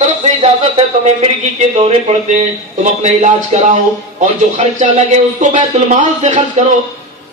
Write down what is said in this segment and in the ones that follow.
طرف سے اجازت ہے تمہیں مرگی کے دورے پڑتے ہیں, تم اپنا علاج کراؤ اور جو خرچہ لگے اس کو بیت المال سے خرچ کرو.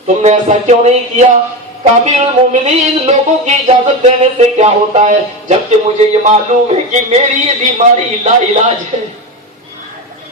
تم نے ایسا کیوں نہیں کیا؟ امیر المومنین, لوگوں کی اجازت دینے سے کیا ہوتا ہے جبکہ مجھے یہ معلوم ہے کہ میری یہ بیماری لا علاج ہے.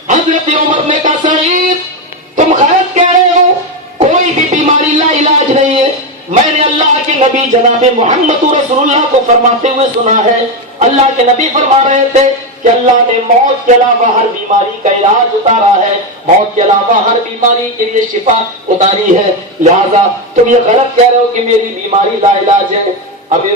حضرت عمر نے کہا سعید تم غلط کہہ رہے ہو, کوئی بھی بیماری لا علاج نہیں ہے. میں نے اللہ کے نبی جناب محمد رسول اللہ کو فرماتے ہوئے سنا ہے, اللہ کے نبی فرما رہے تھے کہ اللہ نے موت کے علاوہ ہر بیماری کا علاج اتارا ہے, موت کے علاوہ ہر بیماری کے لیے شفا اتاری ہے. لہذا تم یہ غلط کہہ رہے ہو کہ میری بیماری لا علاج ہے. امیر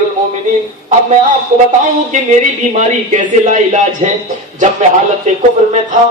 المومنین, اب میں آپ کو بتاؤں کہ میری بیماری کیسے لا علاج ہے. جب میں حالت کفر میں تھا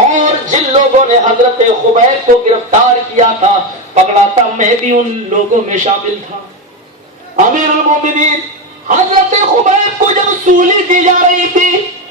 اور جن لوگوں نے حضرت خبیب کو گرفتار کیا تھا پکڑا تھا, میں بھی ان لوگوں میں شامل تھا. امیر المومنین, حضرت خبیب کو جب سولی دی جا رہی تھی,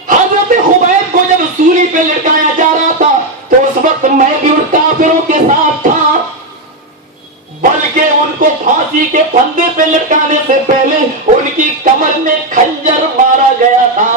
حضرت خبیب کو جب سولی پہ لٹکایا جا رہا تھا تو اس وقت میں بھی ان کافروں کے ساتھ تھا, بلکہ ان کو پھانسی کے پھندے پہ لٹکانے سے پہلے ان کی کمر میں خنجر مارا گیا تھا.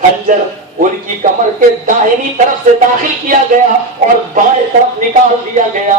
خنجر ان کی کمر کے داہنی طرف سے داخل کیا گیا اور بائیں طرف نکال دیا گیا.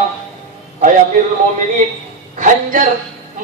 اے امیر المومنین, خنجر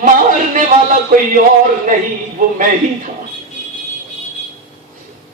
مارنے والا کوئی اور نہیں, وہ میں ہی تھا.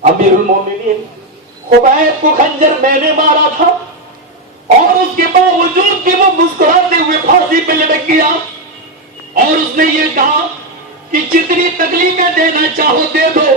امیر المومنین, خبیب کو خنجر میں نے مارا تھا اور اس کے باوجود بھی وہ مسکراتے ہوئے پھانسی پہ لٹک گیا اور اس نے یہ کہا کہ جتنی تکلیفیں دینا چاہو دے دو,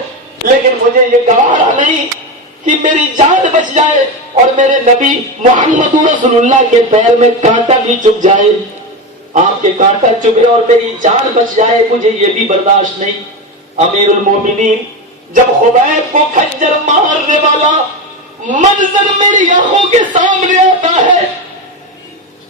لیکن مجھے یہ گوارا نہیں کہ میری جان بچ جائے اور میرے نبی محمد رسول اللہ کے پیر میں کانٹا بھی چبھ جائے. آپ کے کانٹا چبھے اور میری جان بچ جائے, مجھے یہ بھی برداشت نہیں. امیر المومنین, جب خبیب کو خنجر مارنے والا منظر میری آنکھوں کے سامنے آتا ہے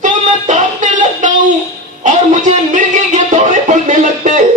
تو میں تڑپنے لگتا ہوں اور مجھے مرگی کے دورے پڑنے لگتے ہیں,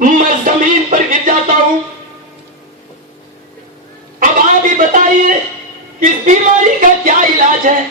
میں زمین پر گر جاتا ہوں. اب آپ ہی بتائیے کہ اس بیماری کا کیا علاج ہے؟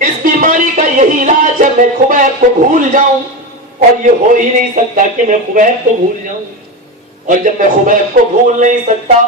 اس بیماری کا یہی علاج ہے میں خبیب کو بھول جاؤں, اور یہ ہو ہی نہیں سکتا کہ میں خبیب کو بھول جاؤں. اور جب میں خبیب کو بھول نہیں سکتا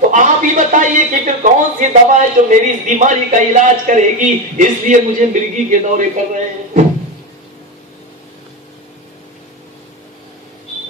تو آپ ہی بتائیے کہ پھر کون سی دوا ہے جو میری اس بیماری کا علاج کرے گی. اس لیے مجھے مرگی کے دورے پڑ رہے ہیں.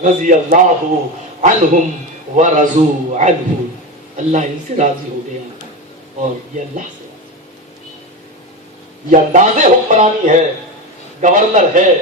رضی اللہ عنہم ورضوا عنہ, اللہ ان سے راضی ہو گیا اور یہ اللہ سے راضی. یہ انداز حکمرانی ہے, گورنر ہے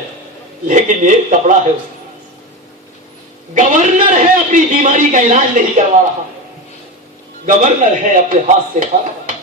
لیکن ایک کپڑا ہے اس کے پاس. گورنر ہے اپنی بیماری کا علاج نہیں کروا رہا, گورنر ہے اپنے ہاتھ سے کھا رہا.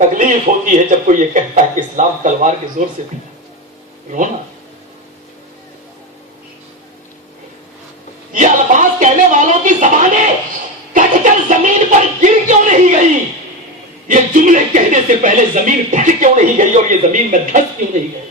تکلیف ہوتی ہے جب کوئی یہ کہتا ہے کہ اسلام تلوار کے زور سے رونا. یہ الفاظ کہنے والوں کی زبانیں کٹ کر زمین پر گر کیوں نہیں گئی؟ یہ جملے کہنے سے پہلے زمین پھٹ کیوں نہیں گئی اور یہ زمین میں دھس کیوں نہیں گئی؟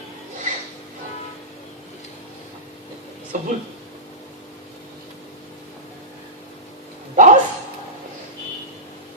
صبر.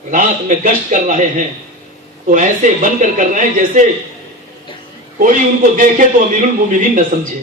رات میں گشت کر رہے ہیں تو ایسے بن کر رہے ہیں جیسے کوئی ان کو دیکھے تو امیر المومنین نہ سمجھے.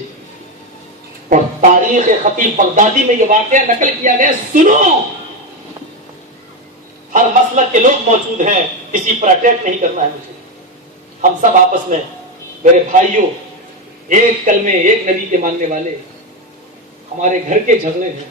اور تاریخ خطیب بغدادی میں یہ واقعہ نقل کیا گیا. سنو, ہر مسلک کے لوگ موجود ہیں, کسی پر اٹیک نہیں کرنا ہے مجھے. ہم سب آپس میں میرے بھائیوں, ایک کلمے ایک نبی کے ماننے والے, ہمارے گھر کے جھگڑے ہیں.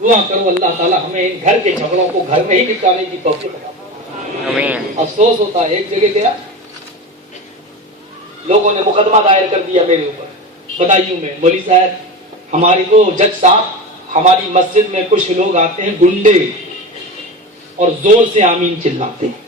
دعا کرو اللہ تعالیٰ ہمیں ان گھر کے جھگڑوں کو گھر میں ہی نپٹانے کی توفیق عطا فرمائے. افسوس ہوتا ہے, ایک جگہ گیا, لوگوں نے مقدمہ دائر کر دیا میرے اوپر. بدایوں میں مولوی صاحب ہماری وہ جج صاحب, ہماری مسجد میں کچھ لوگ آتے ہیں گنڈے اور زور سے آمین چلاتے ہیں.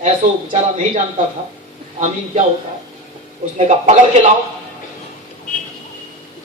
ایسا بیچارہ نہیں جانتا تھا آمین کیا ہوتا ہے. اس نے کہا پکڑ کے لاؤ.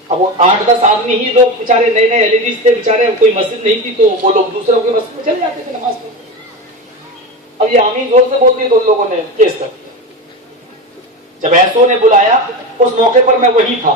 اب وہ 8-10 آدمی ہی لوگ بیچارے نئے نئے لیڈیز تھے, بیچارے کوئی مسجد نہیں تھی تو وہ لوگ دوسروں کی مسجد میں چلے جاتے تھے نماز پڑھنے. اب یہ آمین زور سے بولتی تو ان لوگوں نے کیس کر دیا. جب ایسو نے بلایا اس موقع پر میں وہی تھا,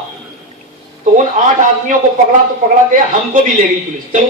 تو ان 8 آدمیوں کو پکڑا تو پکڑا گیا, ہم کو بھی لے گئی پولیس. چلو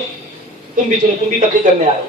تم بھی چلو, تم بھی تقریر کرنے آئے.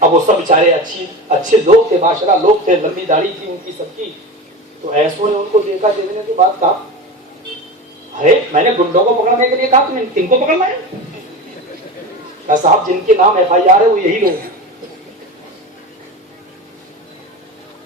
اب وہ سب بیچارے اچھے لوگ تھے, ماشاءاللہ لوگ تھے, لمبی داڑھی تھی ان کی سب کی. تو ایسو نے ان کو دیکھا, دیکھنے کے بعد کہا ارے میں نے گنڈوں کو پکڑنے کے لیے کہا تم ان کو پکڑنا ہے؟ صاحب جن کے نام FIR ہے وہ یہی لوگ ہیں.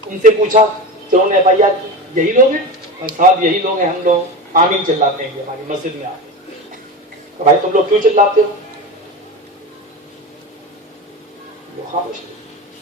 ان سے پوچھا جنہوں نے FIR کی یہی لوگ ہیں؟ صاحب یہی لوگ ہیں. ہم لوگ آمین چلاتے ہیں ہماری مسجد میں آتے ہیں. بھائی تم لوگ کیوں چلاتے ہو؟ وہ خاموش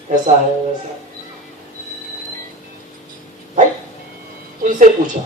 ایسا ہے ویسا. بھائی ان سے پوچھا,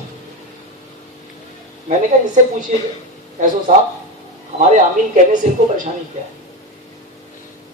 میں نے کہا ان سے پوچھیے ایسو صاحب ہمارے آمین کہنے سے ان کو پریشانی کیا ہے؟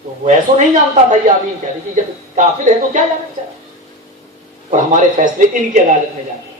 تو وہ ایسو نہیں جانتا تھا یہ آمین کیا, لیکن جب کافر ہے تو کیا جاننا چاہتا, اور ہمارے فیصلے ان کی عدالت میں جاتے ہیں.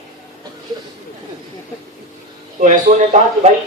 تو ایسو نے کہا کہ بھائی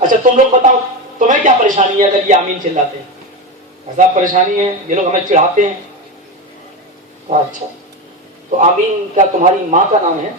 اچھا تم لوگ بتاؤ تمہیں کیا پریشانی ہے اگر یہ آمین چلاتے ہیں؟ ایسا پریشانی ہے یہ لوگ ہمیں چڑھاتے ہیں. اچھا تو آمین کیا تمہاری ماں کا نام ہے؟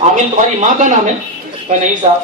آمین تمہاری ماں کا نام ہے؟ کہا نہیں صاحب.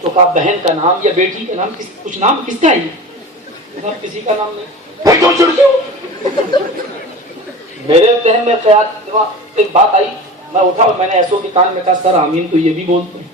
تو کہا بہن کا نام یا بیٹی کا نام, کچھ نام کس کا ہے؟ کسی کا نام نہیں. پھر کیوں چڑھتے ہو؟ میرے ذہن میں خیال ایک بات آئی, میں اٹھا اور میں نے ایسو کے کان میں کہا سر آمین تو یہ بھی بولتے ہیں.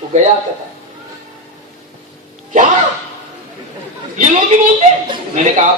وہ گیا کہتا کیا یہ لوگ بھی بولتے ہیں؟ میں نے کہا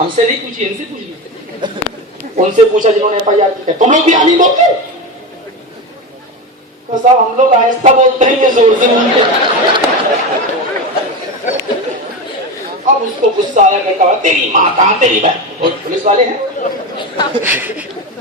ہم سے نہیں پوچھی ان سے پوچھ لیتے. ان سے پوچھا جنہوں نے FIR کی, تم لوگ بھی آمین بولتے ہیں؟ تو صاحب ہم لوگ آہستہ بولتے ہیں کہ زور سے بولتے ہیں. اب اس کو غصہ آیا کہ کہا تیری ماں کہاں تیری بہن, اور پولیس والے ہیں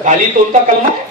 گالی تو ان کا کلمہ ہے.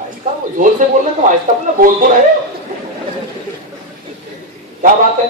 آہستہ وہ زور سے بول رہے تو آہستہ بولنا, بول تو رہے کیا بات ہے؟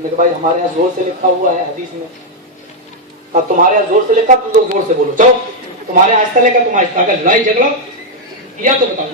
میں کہ بھائی ہمارے یہاں زور سے لکھا ہوا ہے حدیث میں. اب تمہارے یہاں زور سے لکھا تم لوگ زور سے بولو, چلو تمہارے آہستہ لے کر تم آہستہ, اگر لڑائی جھگڑا یا تو بتاؤ.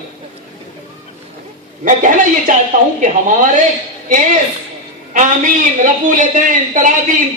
میں کہنا یہ چاہتا ہوں کہ ہمارے کیس آمین, رفع الیدین, تراجیم,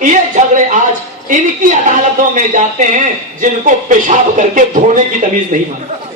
یہ جھگڑے آج ان کی عدالتوں میں جاتے ہیں جن کو پیشاب کر کے دھونے کی تمیز نہیں مانتے.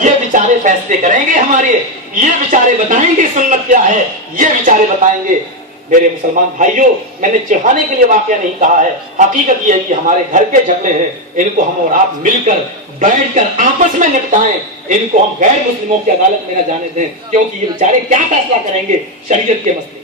یہ بیچارے فیصلے کریں گے ہمارے, یہ بیچارے بتائیں گے سنت کیا ہے, یہ بیچارے بتائیں گے. میرے مسلمان بھائیوں, میں نے چڑھانے کے لیے واقعہ نہیں کہا ہے, حقیقت یہ ہے کہ ہمارے گھر کے جھگڑے ہیں, ان کو ہم اور آپ مل کر بیٹھ کر آپس میں نپٹائیں. ان کو ہم غیر مسلموں کی عدالت میں نہ جانے دیں, کیونکہ یہ بیچارے کیا فیصلہ کریں گے شریعت کے مسئلے.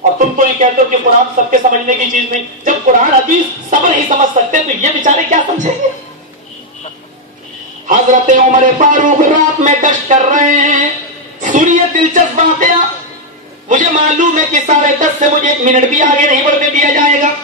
اور تم تو یہ کہتے ہو کہ قرآن سب کے سمجھنے کی چیز نہیں. جب قرآن حدیث سب نہیں سمجھ سکتے تو یہ بیچارے کیا سمجھیں گے؟ حضرت عمر فاروق رات میں گشت کر رہے ہیں. سنیے دلچسپ واقعہ, مجھے معلوم ہے کہ 10:30 سے مجھے 1 منٹ بھی آگے نہیں بڑھنے دیا جائے گا.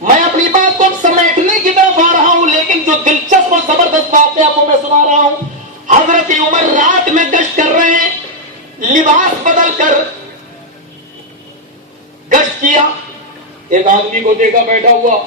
میں اپنی بات کو سمیٹنے کی طرف آ رہا ہوں, لیکن جو دلچسپ اور زبردست واقعہ کو میں سنا رہا ہوں. حضرت عمر رات میں گشت کر رہے ہیں, لباس بدل کر گشت کیا. ایک آدمی کو دیکھا بیٹھا ہوا.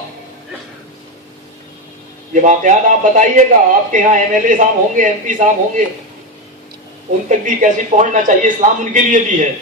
یہ واقعات آپ بتائیے گا, آپ کے یہاں MLA صاحب ہوں گے, MP صاحب ہوں گے, ان تک بھی کیسے پہنچنا چاہیے, اسلام ان کے لیے بھی ہے,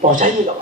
پہنچائیے گا.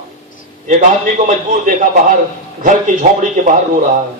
ایک آدمی کو مجبور دیکھا باہر گھر کی جھونپڑی کے باہر رو رہا ہے.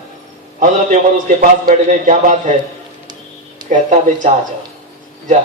حضرت عمر اس کے پاس بیٹھ گئے, کیا بات ہے؟ کہتا بھائی چاہ جا.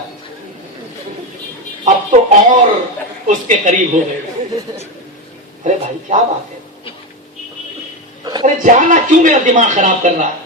اب تو اور اس کے قریب ہو گئے. ارے بھائی کیا بات ہے؟ ارے جاننا کیوں میرا دماغ خراب کر رہا ہے,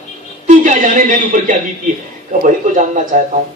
تو کیا جانے میرے اوپر کیا بیتی ہے؟ کہ وہی تو جاننا چاہتا ہوں.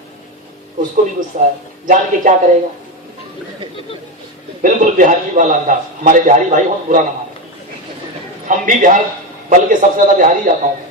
اس کو بھی غصہ ہے, جان کے کیا کرے گا؟ بالکل بہاری والا انداز. ہمارے بہاری بھائی بہت برا نہ مانا, ہم بھی بہار, بلکہ سب سے زیادہ بہاری جاتا ہوں.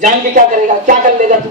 جان کے کیا کرے گا, کیا کر لے گا تو؟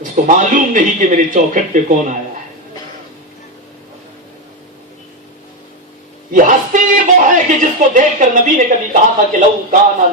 اس کو معلوم نہیں کہ میری چوکھٹ پہ کون آیا ہے. یہ ہستی وہ ہے کہ جس کو دیکھ کر نبی نے کبھی کہا تھا کہ لو کانا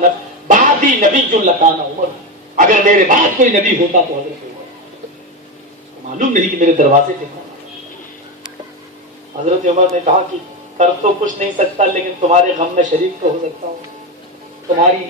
بعدی نبی لکانا عمر, اگر میرے بعد کوئی نبی ہوتا تو حضرت عمر. معلوم نہیں کہ میرے دروازے پہ کون. حضرت عمر نے کہا کہ کر تو کچھ نہیں سکتا, لیکن تمہارے غم میں شریک تو ہو سکتا ہوں. تمہاری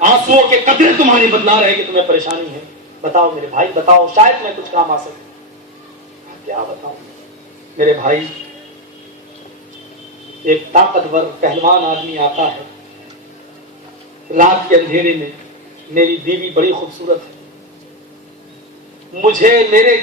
آنسوؤں کے قطرے تمہارے بدلا رہے کہ تمہیں پریشانی ہے. بتاؤ میرے بھائی, بتاؤ, شاید میں کچھ کام آ سکے. کیا بتاؤں میرے بھائی؟ ایک طاقتور پہلوان آدمی آتا ہے رات کے اندھیرے میں. میری بیوی بڑی خوبصورت ہے, مجھے میرے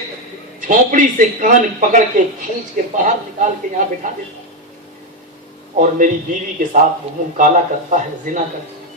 جھونپڑی سے کان پکڑ کے کھینچ کے باہر نکال کے یہاں بٹھا دیتا. اور میری بیوی کے ساتھ وہ منہ کالا کرتا ہے، زنا کرتا ہے،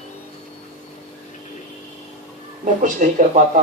میں کچھ نہیں کر پاتا.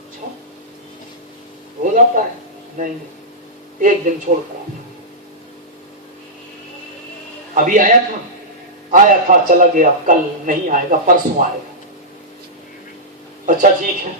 اچھا روز آتا ہے؟ نہیں، ایک دن چھوڑ کر آتا. ابھی آیا تھا چلا گیا، کل نہیں آئے گا، پرسوں آئے گا. اچھا ٹھیک ہے،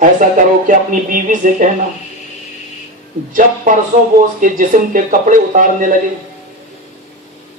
ایسا کرو کہ اپنی بیوی سے کہنا جب پرسوں وہ اس کے جسم کے کپڑے اتارنے لگے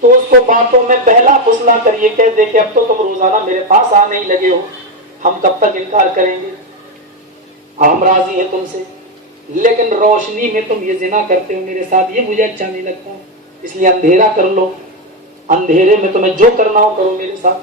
تو اس کو باتوں میں بہلا پھسلا کر یہ کہہ دے کہ اب تو تم روزانہ میرے پاس آنے ہی لگے ہو، ہم کب تک انکار کریں گے؟ ہم راضی ہیں تم سے، لیکن روشنی میں تم یہ زنا کرتے ہو میرے ساتھ، یہ مجھے اچھا نہیں لگتا، اس لیے اندھیرا کر لو، اندھیرے میں تمہیں جو کرنا ہو کرو میرے ساتھ.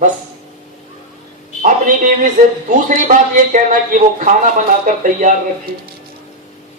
بس اپنی بیوی سے دوسری بات یہ کہنا کہ وہ کھانا بنا کر تیار رکھے،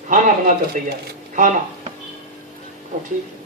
کھانا بنا کر تیار، کھانا. ٹھیک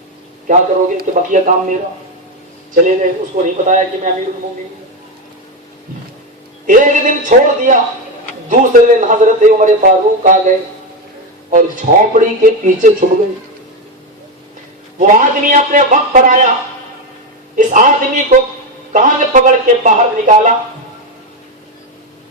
کیا کرو گے کہ بقیہ کام میرا. چلے گئے، اس کو نہیں بتایا کہ میں امیر المومنین. ایک دن چھوڑ دیا، دوسرے دن حضرت عمر فاروق آ گئے اور جھونپڑی کے پیچھے چھپ گئے. وہ آدمی اپنے وقت پر آیا، اس آدمی کو کان پکڑ کے باہر نکالا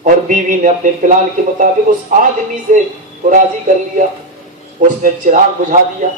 اور بیوی نے اپنے پلان کے مطابق اس آدمی سے راضی کر لیا. اس نے چراغ بجھا دیا.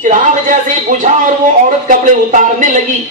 چراغ جیسے ہی بجھا اور وہ عورت کپڑے اتارنے لگی،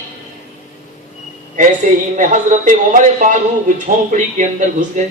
ایسے ہی میں حضرت عمر فاروق جھونپڑی کے اندر گھس گئے.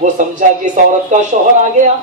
وہ سمجھا کہ اس عورت کا شوہر آ گیا.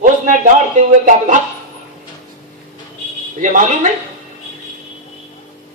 اس نے ڈانٹتے ہوئے کہا مجھے معلوم نہیں،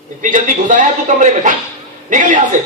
اتنی جلدی گھسایا تو کمرے میں، نکل یہاں سے.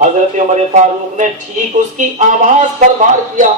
حضرت عمر فاروق نے ٹھیک اس کی آواز پر وار کیا،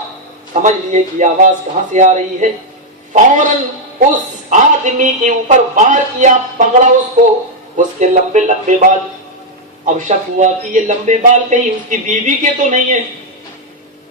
سمجھ لیے کہ آواز کہاں سے آ رہی ہے. فوراً اس آدمی کے اوپر وار کیا، پکڑا اس کو، اس کے لمبے لمبے بال. اب شک ہوا کہ یہ لمبے بال کہیں اس کی بیوی کے تو نہیں ہیں،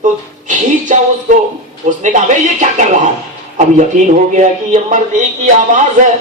تو کھینچا اس کو. اس نے کہا یہ کیا کر رہا ہے؟ اب یقین ہو گیا کہ یہ مرد ہی کی آواز ہے.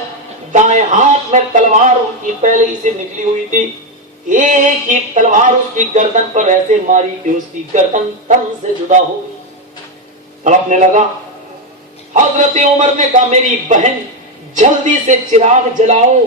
دائیں ہاتھ میں تلوار ان کی پہلے ہی سے نکلی ہوئی تھی، ایک ہی تلوار اس کی گردن پر ایسے ماری کہ اس کی گردن تن سے جدا ہو گئی. تڑپنے لگا. حضرت عمر نے کہا میری بہن جلدی سے چراغ جلاؤ.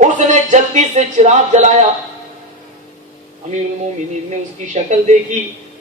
اس نے جلدی سے چراغ جلایا. امیر المومنین نے اس کی شکل دیکھی،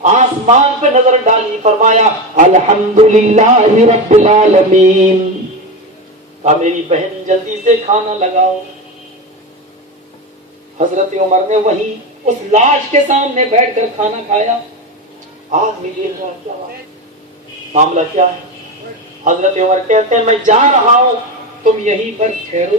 آسمان پہ نظر ڈالی، فرمایا الحمدللہ رب العالمین. کہا میری بہن جلدی سے کھانا لگاؤ. حضرت عمر نے وہیں اس لاش کے سامنے بیٹھ کر کھانا کھایا. آدمی دیکھ رہا کیا معاملہ کیا ہے. حضرت عمر کہتے ہیں میں جا رہا ہوں، تم یہیں پر ٹھہرو.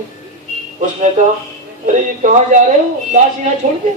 اس نے کہا ارے یہ کہاں جا رہے ہو، لاش یہاں چھوڑ کے.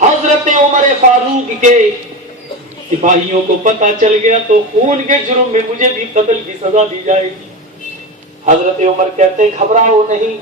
حضرت عمر فاروق کے سپاہیوں کو پتہ چل گیا تو خون کے جرم میں مجھے بھی قتل کی سزا دی جائے گی. حضرت عمر کہتے ہیں گھبراؤ نہیں،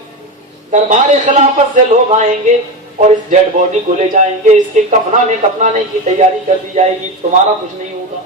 دربار خلافت سے لوگ آئیں گے اور اس ڈیڈ باڈی کو لے جائیں گے، اس کے کفنانے کی تیاری کر دی جائے گی، تمہارا کچھ نہیں ہوگا.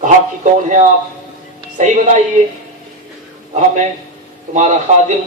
کہا کہ کون ہے آپ، صحیح بتائیے. کہا میں تمہارا خادم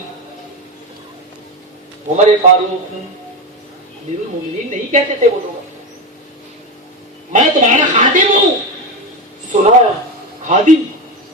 عمر فاروق ہوں. امیر المومنین نہیں کہتے تھے وہ لوگ، میں تمہارا خادم ہوں. سنا خادم،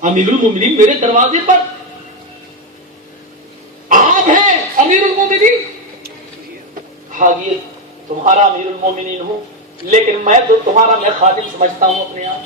امیر المومنین میرے دروازے پر، آپ ہیں امیر المومنین. کہا یہ تمہارا امیر المومنین ہوں، لیکن میں تو تمہارا میں خادم سمجھتا ہوں اپنے آپ،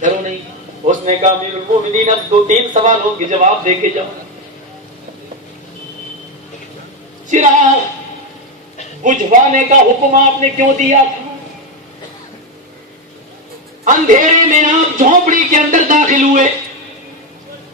ڈرو نہیں. اس نے کہا امیر المومنین اب 2-3 سوالوں کے جواب دے کے جاؤ. چراغ بجھوانے کا حکم آپ نے کیوں دیا تھا؟ اندھیرے میں آپ جھونپڑی کے اندر داخل ہوئے،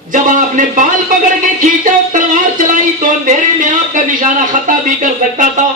جب آپ نے بال پکڑ کے کھینچا، تلوار چلائی تو اندھیرے میں آپ کا نشانہ خطا بھی کر سکتا تھا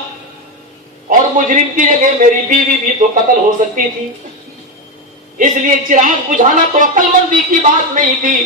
اور مجرم کی جگہ میری بیوی بھی تو قتل ہو سکتی تھی. اس لیے چراغ بجھانا تو عقل مندی کی بات نہیں تھی.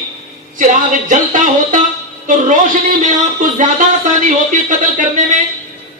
چراغ جلتا ہوتا تو روشنی میں آپ کو زیادہ آسانی ہوتی قتل کرنے میں.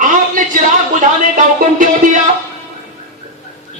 آپ نے چراغ بجھانے کا حکم کیوں دیا؟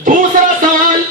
دوسرا سوال،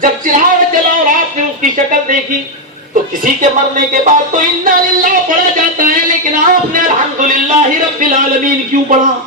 جب چراغ جلا اور آپ نے اس کی شکل دیکھی تو کسی کے مرنے کے بعد تو انا للہ پڑھا جاتا ہے، لیکن آپ نے الحمدللہ رب العالمین کیوں پڑھا؟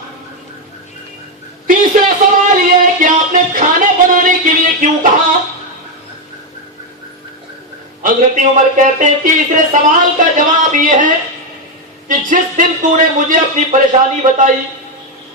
تیسرا سوال یہ ہے کہ آپ نے کھانا بنانے کے لیے کیوں کہا؟ حضرت عمر کہتے ہیں تیسرے سوال کا جواب یہ ہے کہ جس دن تو نے مجھے اپنی پریشانی بتائی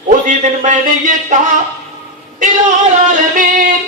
اسی دن میں نے یہ کہا الہ العالمین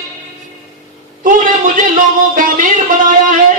تو نے مجھے لوگوں کا امیر بنایا ہے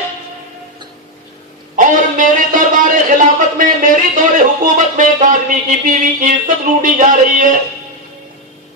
اور میرے دربار خلافت میں میری دور حکومت میں ایک آدمی کی بیوی کی عزت لوٹی جا رہی ہے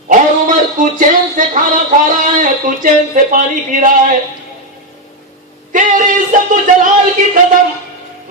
اور عمر تو چین سے کھانا کھا رہا ہے تو چین سے پانی پی رہا ہے تیری عزت و جلال کی قدم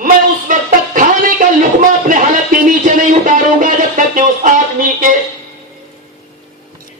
میں اس وقت تک کھانے کا لقمہ اپنے حلق کے نیچے نہیں اتاروں گا جب تک کہ اس آدمی کے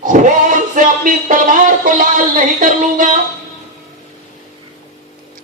خون سے اپنی تلوار کو لال نہیں کر لوں گا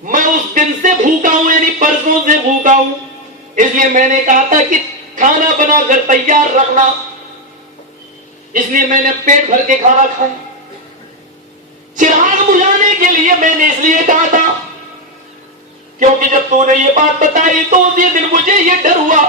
میں اس دن سے بھوکا ہوں یعنی پرسوں سے بھوکا ہوں اس لیے میں نے کہا تھا کہ کھانا بنا کر تیار رکھنا اس لیے میں نے پیٹ بھر کے کھانا کھایا چراغ بجھانے کے لیے میں نے اس لیے کہا تھا کیونکہ جب تو نے یہ بات بتائی تو اسی دن مجھے یہ ڈر ہوا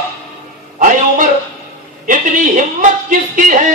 اے عمر اتنی ہمت کس کی ہے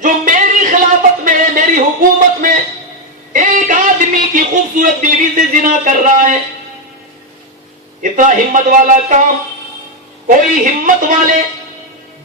جو میری خلافت میں میری حکومت میں ایک آدمی کی خوبصورت بیوی سے زنا کر رہا ہے اتنا ہمت والا کام کوئی ہمت والے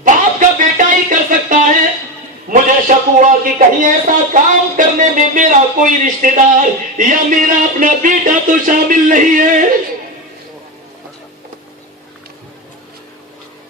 باپ کا بیٹا ہی کر سکتا ہے مجھے شک ہوا کہ کہیں ایسا کام کرنے میں میرا کوئی رشتہ دار یا میرا اپنا بیٹا تو شامل نہیں ہے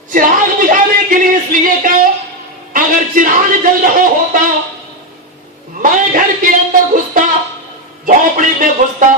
چراغ بجھانے کے لیے اس لیے کہا اگر چراغ جل رہا ہوتا میں گھر کے اندر گھستا جھونپڑی میں گھستا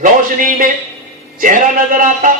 روشنی میں چہرہ نظر آتا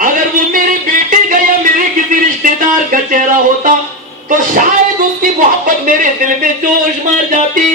اگر وہ میری بیٹی کا یا میرے کسی رشتہ دار کا چہرہ ہوتا تو شاید اس کی محبت میرے دل میں جوش مار جاتی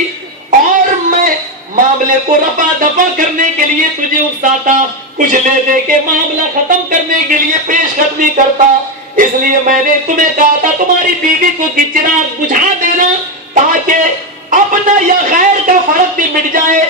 اور میں معاملے کو رفع دفع کرنے کے لیے تجھے اکساتا کچھ لے دے کے معاملہ ختم کرنے کے لیے پیش قدمی کرتا اس لیے میں نے تمہیں کہا تھا تمہاری بیوی کو چراغ بجھا دینا تاکہ اپنا یا غیر کا فرق بھی مٹ جائے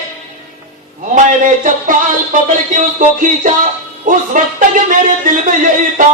میں نے جب بال پکڑ کے اس کو کھینچا اس وقت تک میرے دل میں یہی تھا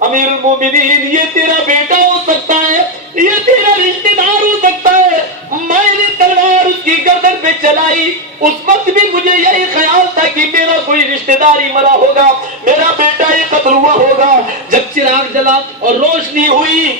امیر المومنین یہ تیرا بیٹا ہو سکتا ہے یہ تیرا رشتہ دار ہو سکتا ہے میں نے تلوار اس کی گردن پہ چلائی اس وقت بھی مجھے یہی خیال تھا کہ میرا کوئی رشتہ دار ہی مرا ہوگا میرا بیٹا ہی قتل ہوا ہوگا جب چراغ جلا اور روشنی ہوئی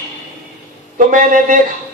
تو میں نے دیکھا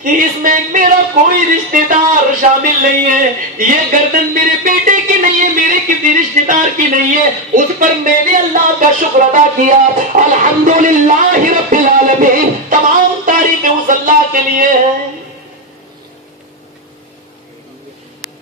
کہ اس میں میرا کوئی رشتہ دار شامل نہیں ہے یہ گردن میرے بیٹے کی نہیں ہے میرے کسی رشتہ دار کی نہیں ہے اس پر میں نے اللہ کا شکر ادا کیا الحمدللہ رب العالمین تمام تعریفیں اس اللہ کے لیے ہیں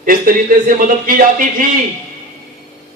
اس طریقے سے مدد کی جاتی تھی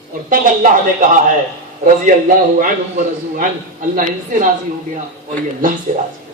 اور تب اللہ نے کہا ہے رضی اللہ عنہم ورضوا عنہ اللہ ان سے راضی ہو گیا اور یہ اللہ سے راضی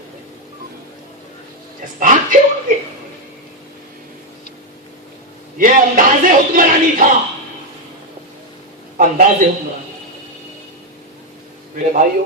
یہ انداز حکمرانی تھا انداز حکمرانی میرے بھائیوں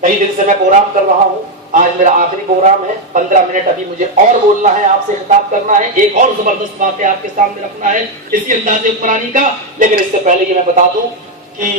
کئی دن سے میں پروگرام کر رہا ہوں آج میرا آخری پروگرام ہے 15 منٹ ابھی مجھے اور بولنا ہے آپ سے خطاب کرنا ہے ایک اور زبردست بات آپ کے سامنے رکھنا ہے اسی انداز حکمرانی کا لیکن اس سے پہلے یہ میں بتا دوں کہ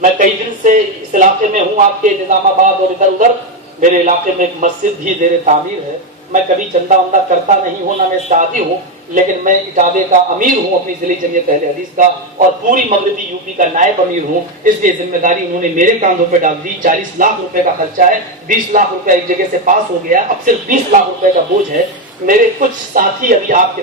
میں کئی دن سے اس علاقے میں ہوں آپ کے نظام آباد اور ادھر ادھر میرے علاقے میں ایک مسجد بھی زیر تعمیر ہے میں کبھی چندہ وندہ کرتا نہیں ہوں نہ میں اس کا عادی ہوں لیکن میں اٹاوے کا امیر ہوں اپنی ضلع جمعیت اہل حدیث کا اور پوری مغربی یو پی کا نائب امیر ہوں اس لیے ذمہ داری انہوں نے میرے کاندھوں پہ ڈال دی 40 لاکھ روپے کا خرچہ ہے 20 لاکھ روپے ایک جگہ سے پاس ہو گیا اب صرف 20 لاکھ روپے کا بوجھ ہے میرے کچھ ساتھی ابھی آپ کے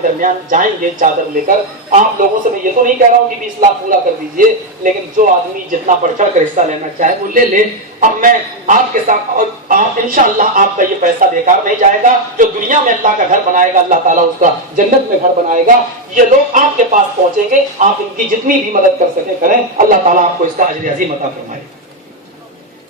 درمیان جائیں گے چادر لے کر آپ لوگوں سے میں یہ تو نہیں کہہ رہا ہوں کہ 20 لاکھ پورا کر دیجئے لیکن جو آدمی جتنا بڑھ چڑھ کر حصہ لینا چاہے وہ لے لے اب میں آپ کے ساتھ اور آپ انشاءاللہ آپ کا یہ پیسہ بیکار نہیں جائے گا جو دنیا میں اللہ کا گھر بنائے گا اللہ تعالیٰ اس کا جنت میں گھر بنائے گا یہ لوگ آپ کے پاس پہنچیں گے آپ ان کی جتنی بھی مدد کر سکیں کریں اللہ تعالیٰ آپ کو اس کا اجر عظیم عطا فرمائے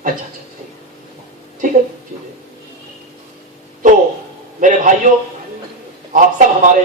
اچھا ٹھیک ہے تو میرے بھائیوں آپ سب ہمارے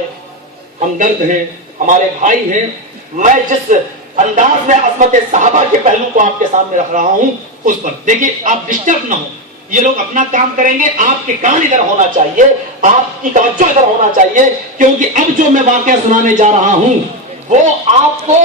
ہمدرد ہیں ہمارے بھائی ہیں میں جس انداز میں عظمت صحابہ کے پہلو کو آپ کے سامنے رکھ رہا ہوں اس پر دیکھیے آپ ڈسٹرب نہ ہو یہ لوگ اپنا کام کریں گے آپ کے کان ادھر ہونا چاہیے آپ کی توجہ ادھر ہونا چاہیے کیونکہ اب جو میں واقعہ سنانے جا رہا ہوں وہ آپ کو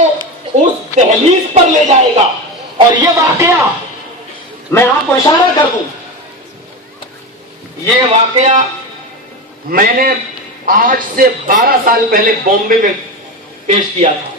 اس دہلیز پر لے جائے گا اور یہ واقعہ میں آپ کو اشارہ کر دوں یہ واقعہ میں نے آج سے 12 سال پہلے بامبے میں پیش کیا تھا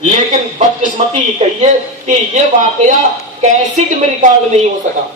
لیکن بدقسمتی یہ کہیے کہ یہ واقعہ کیسٹ میں ریکارڈ نہیں ہو سکا،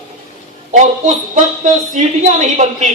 اور اس وقت سیڈیاں نہیں بنتی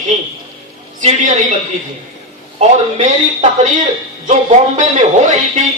تھیں، اور میری تقریر جو بامبے میں ہو رہی تھی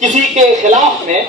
کسی کے خلاف میں،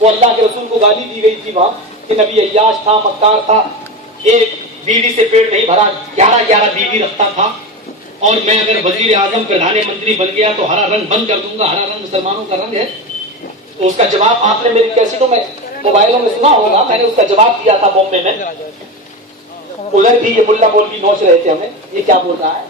وہ اللہ کے رسول کو گالی دی گئی تھی وہاں کہ نبی عیاش تھا، مکار تھا، ایک بیوی سے پیٹ نہیں بھرا، 11 بیوی رکھتا تھا، اور میں اگر وزیر اعظم پردھان منتری بن گیا تو ہرا رنگ بند کر دوں گا، ہرا رنگ مسلمانوں کا رنگ ہے۔ تو اس کا جواب آپ نے میری کیسٹوں میں موبائلوں میں سنا ہوگا، میں نے اس کا جواب دیا تھا بامبے میں، ادھر بھی یہ ملا مولوی نوچ رہے تھے ہمیں، یہ کیا بول رہا ہے۔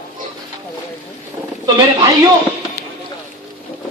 تو میرے بھائیوں،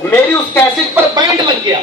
میری اس کیسٹ پر بینڈ لگ گیا،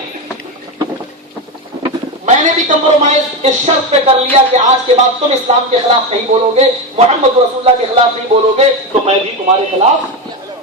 میں نے بھی کمپرومائز اس شرط پہ کر لیا کہ آج کے بعد تم اسلام کے خلاف نہیں بولو گے، محمد رسول اللہ کے خلاف نہیں بولو گے، تو میں بھی تمہارے خلاف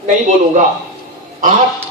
نہیں بولوں گا۔ آپ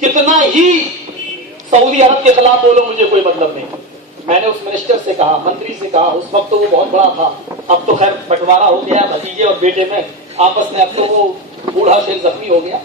کتنا ہی سعودی عرب کے خلاف بولو، مجھے کوئی مطلب نہیں۔ میں نے اس منسٹر سے کہا، منتری سے کہا، اس وقت تو وہ بہت بڑا تھا، اب تو خیر بٹوارا ہو گیا بھتیجے اور بیٹے میں آپس میں، اب تو وہ بوڑھا شیر زخمی ہو گیا۔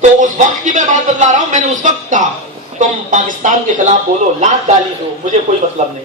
تو اس وقت کی میں بات بتلا رہا ہوں، میں نے اس وقت کہا تم پاکستان کے خلاف بولو، لات گالی دو، مجھے کوئی مطلب نہیں،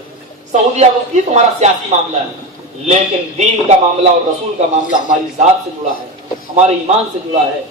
سعودی عرب یہ تمہارا سیاسی معاملہ ہے، لیکن دین کا معاملہ اور رسول کا معاملہ ہماری ذات سے جڑا ہے، ہمارے ایمان سے جڑا ہے۔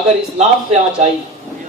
اگر اسلام پہ آنچ آئی،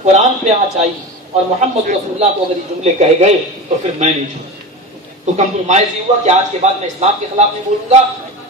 قرآن پہ آنچ آئی اور محمد رسول اللہ کو اگر یہ جملے کہے گئے تو پھر میں نہیں چھوڑوں۔ تو کمپرومائز یہ ہوا کہ آج کے بعد میں اسلام کے خلاف نہیں بولوں گا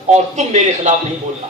اور تم میرے خلاف نہیں بولنا۔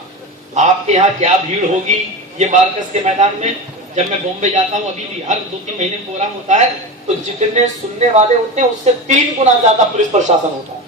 آپ کے یہاں کیا بھیڑ ہوگی یہ مارکس کے میدان میں، جب میں بامبے جاتا ہوں، ابھی بھی ہر 2-3 مہینے میں پروگرام ہوتا ہے، تو جتنے سننے والے ہوتے ہیں اس سے 3 گنا زیادہ پولیس پرشاسن ہوتا ہے۔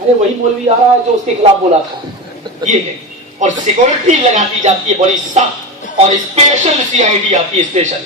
ارے وہی مولوی آ رہا ہے جو اس کے خلاف بولا تھا، یہ ہے، اور سیکورٹی لگاتی جاتی ہے بڑی سخت، اور اسپیشل CID آتی ہے، اسپیشل۔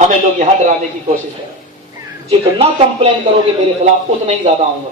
ہمیں لوگ یہاں ڈرانے کی کوشش کریں، جتنا کمپلین کرو گے میرے خلاف اتنا ہی زیادہ آؤں گا۔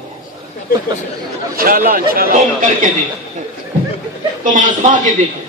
تم کر کے دیکھو، تم آزما کے دیکھو،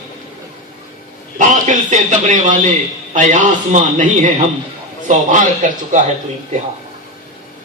داخل سے دبرے والے اے آسماں نہیں ہے ہم، 100 بار کر چکا ہے تو امتحان،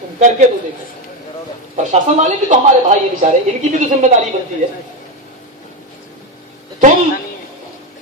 تم کر کے تو دیکھو۔ پرشاسن والے بھی تو ہمارے بھائی ہیں بیچارے، ان کی بھی تو ذمہ داری بنتی ہے، تم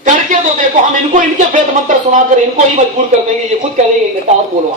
کر کے تو دیکھو۔ ہم ان کو ان کے بیت منتر سنا کر ان کو ہی مجبور کر دیں گے، یہ خود کہہ دیں گے گھٹا اور بولو۔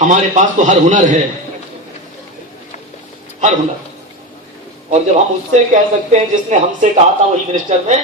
ہمارے پاس تو ہر ہنر ہے، ہر ہنر، اور جب ہم اس سے کہہ سکتے ہیں جس نے ہم سے کہا تھا وہی منسٹر نے،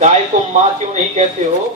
گائے کو ماں کیوں نہیں کہتے ہو،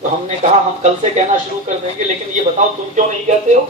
تو ہم نے کہا ہم کل سے کہنا شروع کر دیں گے، لیکن یہ بتاؤ تم کیوں نہیں کہتے ہو،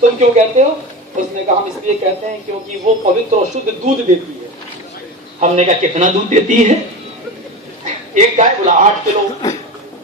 تم کیوں کہتے ہو؟ اس نے کہا ہم اس لیے کہتے ہیں کیونکہ وہ پوتر اور شدھ دودھ دیتی ہے۔ ہم نے کہا کتنا دودھ دیتی ہے؟ ایک گائے، بولا 8 کلو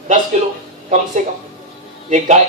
10 کلو کم سے کم ایک گائے۔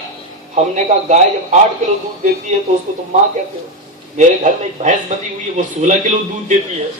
ہم نے کہا گائے جب 8 کلو دودھ دیتی ہے تو اس کو تم ماں کہتے ہو؟ میرے گھر میں ایک بھینس بندی ہوئی ہے، وہ 16 کلو دودھ دیتی ہے،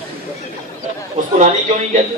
اس کو رانی کیوں نہیں کہتے؟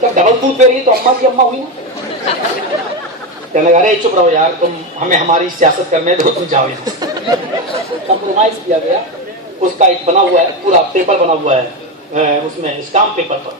جب ڈبل دودھ دے رہی ہے تو اماں کی اماں ہوئی نا۔ کہنے لگا ارے چپ رہو یار، تم ہمیں ہماری سیاست کرنے دو، تم جاؤ یہاں۔ کمپرومائز کیا گیا، اس کا ایک بنا ہوا ہے پورا پیپر بنا ہوا ہے، اس میں اسٹامپ پیپر پر،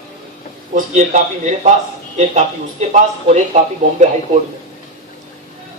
اس کی ایک کاپی میرے پاس، ایک کاپی اس کے پاس، اور ایک کاپی بامبے ہائی کورٹ میں۔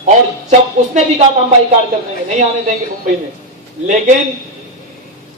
اور جب اس نے بھی کہا ہم بائی کاٹ کر دیں گے، نہیں آنے دیں گے ممبئی میں، لیکن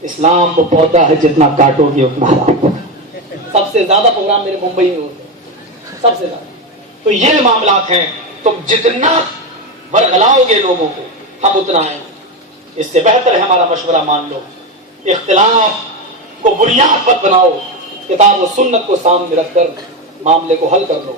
اسلام وہ پودا ہے جتنا کاٹو گے اتنا ہرا۔ سب سے زیادہ پروگرام میرے ممبئی میں ہوتے ہیں، سب سے زیادہ۔ تو یہ معاملات ہیں، تم جتنا ورگلاؤ گے لوگوں کو ہم اتنا ہیں۔ اس سے بہتر ہے ہمارا مشورہ مان لو، اختلاف کو بنیاد پر بناؤ، کتاب و سنت کو سامنے رکھ کر معاملے کو حل کر لو۔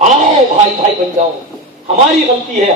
آؤ بھائی بھائی بن جاؤ، ہماری غلطی ہے،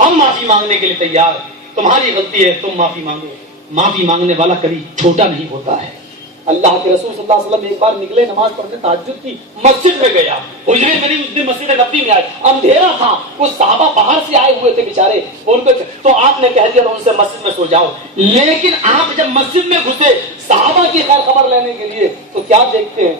ہم معافی مانگنے کے لیے تیار، تمہاری غلطی ہے تم معافی مانگو۔ معافی مانگنے والا کبھی چھوٹا نہیں ہوتا ہے۔ اللہ کے رسول صلی اللہ علیہ وسلم ایک بار نکلے نماز پڑھنے، تہجد کی، مسجد میں گیا، حجرے میں نہیں، اس دن مسجد نبوی میں آئے، اندھیرا تھا، کچھ صحابہ باہر سے آئے ہوئے تھے بیچارے، ان کو تو آپ نے کہہ دیا ان سے مسجد میں سو جاؤ۔ لیکن آپ جب مسجد میں گھسے صحابہ کی خیر خبر لینے کے لیے تو کیا دیکھتے ہیں،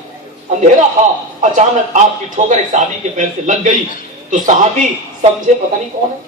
اندھیرا تھا، اچانک آپ کی ٹھوکر ایک صحابی کے پیر سے لگ گئی، تو صحابی سمجھے پتہ نہیں کون ہے،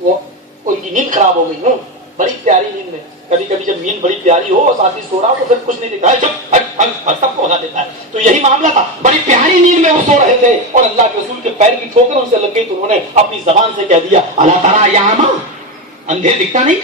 وہ ان کی نیند خراب ہو گئی ہوں، بڑی پیاری نیند میں۔ کبھی کبھی جب نیند بڑی پیاری ہو اور ساتھی سو رہا ہو تو پھر کچھ نہیں دکھتا ہے، جب سب کو بتا دیتا ہے۔ تو یہی معاملہ تھا، بڑی پیاری نیند میں وہ سو رہے تھے اور اللہ کے رسول کے پیر کی ٹھوکر ان سے لگ گئی، تو انہوں نے اپنی زبان سے کہہ دیا اللہ تعالیٰ یا اما، اندھے دکھتا نہیں؟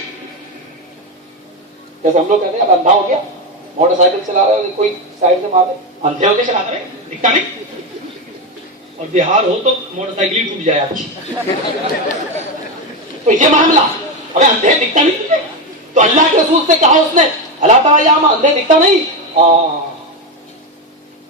جیسے ہم لوگ کہتے ہیں اب اندھا ہو گیا، موٹر سائیکل چلا رہا ہے کوئی سائڈ سے مار دے، اندھے ہو کے چلاتا ہے، دکھتا نہیں؟ اور بہار ہو تو موٹر سائیکل ہی ٹوٹ جائے آپ کی. تو یہ معاملہ, ابھی اندھے دکھتا نہیں تجھے؟ تو اللہ کے رسول سے کہا اس نے, اللہ تعالیٰ یہاں اندھے دکھتا نہیں.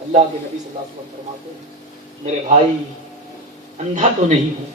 اللہ کے نبی صلی اللہ علیہ وسلم فرماتے ہیں میرے بھائی اندھا تو نہیں ہوں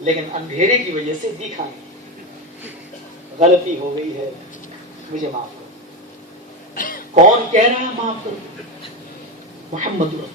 لیکن اندھیرے کی وجہ سے دکھا نہیں, غلطی ہو گئی ہے, مجھے معاف کرو. کون کہہ رہا ہے معاف کرو؟ محمد رسول,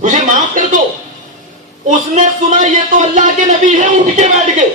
مجھے معاف کر دو. اس نے سنا یہ تو اللہ کے نبی ہے, اٹھ کے بیٹھ گئے,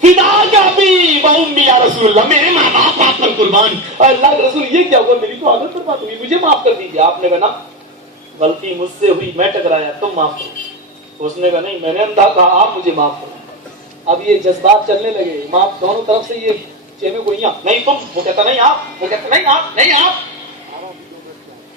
فدا کا بھی بہم یا رسول اللہ, میرے ماں باپ آپ پر قربان. اللہ کے رسول یہ کیا ہوا, میری تو عادت پر بات ہوئی, مجھے معاف کر دیجیے. آپ نے کہا غلطی مجھ سے ہوئی, میں ٹکرایا, تم معاف کرو. اس نے کہا نہیں, میں نے اندھا کہا, آپ مجھے معاف کرو. اب یہ جذبات چلنے لگے, معاف دونوں طرف سے یہ چیمے گوئیاں, نہیں تم, وہ کہتا نہیں آپ, وہ کہتا نہیں آپ, نہیں آپ.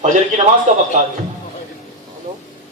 فجر کی نماز کا وقت آ گیا.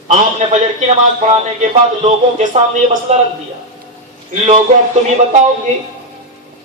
آپ نے فجر کی نماز پڑھانے کے بعد لوگوں کے سامنے یہ مسئلہ رکھ دیا. لوگوں اب تم یہ بتاؤ گے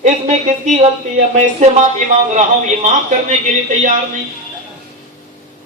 اس میں کس کی غلطی ہے؟ میں اس سے معافی مانگ رہا ہوں, یہ معاف کرنے کے لیے تیار نہیں,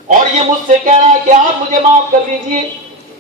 اور یہ مجھ سے کہہ رہا ہے کہ آپ مجھے معاف کر دیجئے.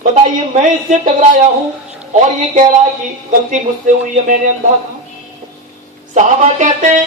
بتائیے میں اس سے ٹکرایا ہوں اور یہ کہہ رہا ہے کہ غلطی مجھ سے ہوئی ہے, میں نے اندھا کہا. صحابہ کہتے ہیں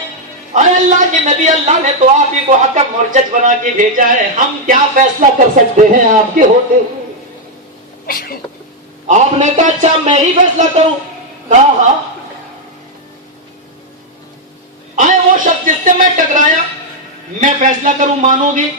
اے اللہ کے نبی, اللہ نے تو آپ ہی کو حکم اور جج بنا کے بھیجا ہے, ہم کیا فیصلہ کر سکتے ہیں آپ کے ہوتے ہوئے. آپ نے کہا اچھا میں ہی فیصلہ کروں. کہا ہاں. آئے وہ شخص جس سے میں ٹکرایا, میں فیصلہ کروں, مانو گے؟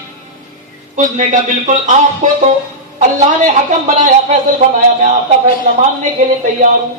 اس نے کہا بالکل, آپ کو تو اللہ نے حکم بنایا, فیصل بنایا, میں آپ کا فیصلہ ماننے کے لیے تیار ہوں,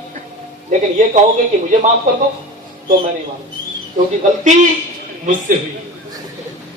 لیکن یہ کہو گے کہ مجھے معاف کر دو تو میں نہیں مانوں, کیونکہ غلطی مجھ سے ہوئی.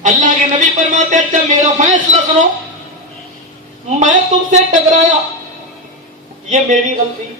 اللہ کے نبی فرماتے اچھا میرا فیصلہ سنو, میں تم سے ٹکرایا, یہ میری غلطی,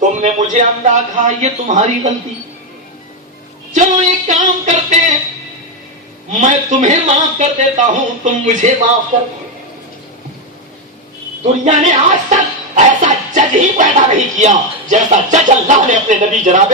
تم نے مجھے اندھا کہا, یہ تمہاری غلطی. چلو ایک کام کرتے ہیں, میں تمہیں معاف کر دیتا ہوں, تم مجھے معاف کر دو. دنیا نے آج تک ایسا جج ہی پیدا نہیں کیا جیسا جج اللہ نے اپنے نبی جناب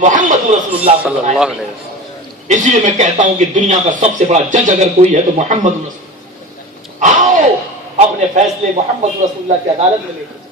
محمد رسول اللہ صلی اللہ علیہ وسلم. اس لیے میں کہتا ہوں کہ دنیا کا سب سے بڑا جج اگر کوئی ہے تو محمد رسول. آؤ اپنے فیصلے محمد رسول اللہ کی عدالت میں لے کے.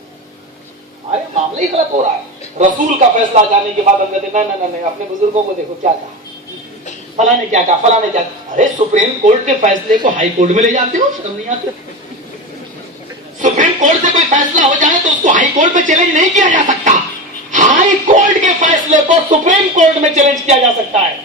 ارے معاملہ ہی غلط ہو رہا ہے. رسول کا فیصلہ جانے کے بعد ہم کہتے ہیں نہیں, اپنے بزرگوں کو دیکھو کیا کہا, فلاں نے کیا کہا, فلاں نے کیا کہا. ارے سپریم کورٹ کے فیصلے کو ہائی کورٹ میں لے جاتے ہو, شرم نہیں آتی؟ سپریم کورٹ سے کوئی فیصلہ ہو جائے تو اس کو ہائی کورٹ میں چیلنج نہیں کیا جا سکتا. ہائی کورٹ کے فیصلے کو سپریم کورٹ میں چیلنج کیا جا سکتا ہے.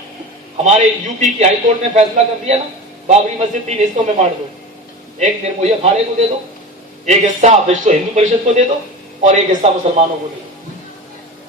ہمارے یو پی کی ہائی کورٹ نے فیصلہ کر دیا نا, بابری مسجد 3 حصوں میں بانٹ دو, ایک نرموہی اکھاڑے کو دے دو, ایک حصہ وشو ہندو پریشد کو دے دو, اور ایک حصہ مسلمانوں کو دے دو.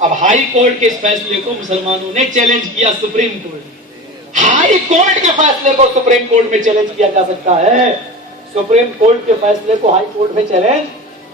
اب ہائی کورٹ کے اس فیصلے کو مسلمانوں نے چیلنج کیا سپریم کورٹ میں. ہائی کورٹ کے فیصلے کو سپریم کورٹ میں چیلنج کیا جا سکتا ہے, سپریم کورٹ کے فیصلے کو ہائی کورٹ میں چیلنج.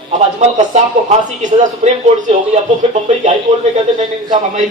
اب اجمل قصاب کو پھانسی کی سزا سپریم کورٹ سے ہو گئی, اب وہ پھر بمبئی کی ہائی کورٹ میں کہتے ہیں نہیں صاحب ہماری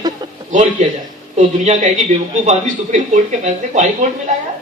غور کیا جائے, تو دنیا کہے گی بیوقوف آدمی سپریم کورٹ کے فیصلے کو ہائی کورٹ میں لایا.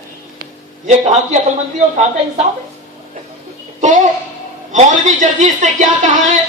یہ کہاں کی عقل مندی اور کہاں کا انصاف ہے؟ تو مولوی جرجیز نے کیا کہا ہے,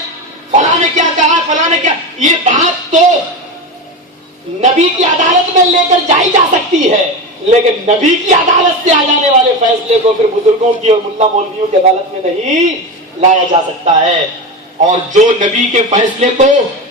فلاں نے کیا کہا, فلاں نے کیا, یہ بات تو نبی کی عدالت میں لے کر جائی جا سکتی ہے, لیکن نبی کی عدالت سے آ جانے والے فیصلے کو پھر بزرگوں کی اور ملا مولویوں کی عدالت میں نہیں لایا جا سکتا ہے. اور جو نبی کے فیصلے کو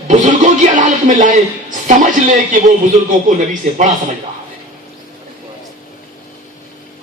بزرگوں کی عدالت میں لائے, سمجھ لے کہ وہ بزرگوں کو نبی سے بڑا سمجھ رہا ہے.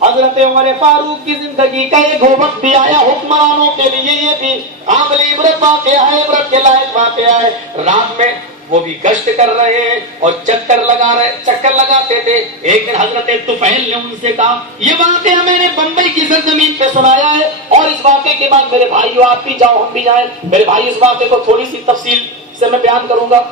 حضرت عمر فاروق کی زندگی کا ایک وقت بھی آیا حکمرانوں کے لیے, یہ بھی قابل عبرت واقعہ ہے, عبرت کے لائق واقعہ ہے. رات میں وہ بھی گشت کر رہے ہیں اور چکر لگاتے تھے. ایک دن حضرت طفیل نے ان سے کہا یہ واقعہ میں نے بمبئی کی سرزمین پہ سنایا ہے, اور اس واقعے کے بعد میرے بھائیو آپ بھی جاؤ ہم بھی جائیں. میرے بھائی اس واقعے کو تھوڑی سی تفصیل سے میں بیان کروں گا,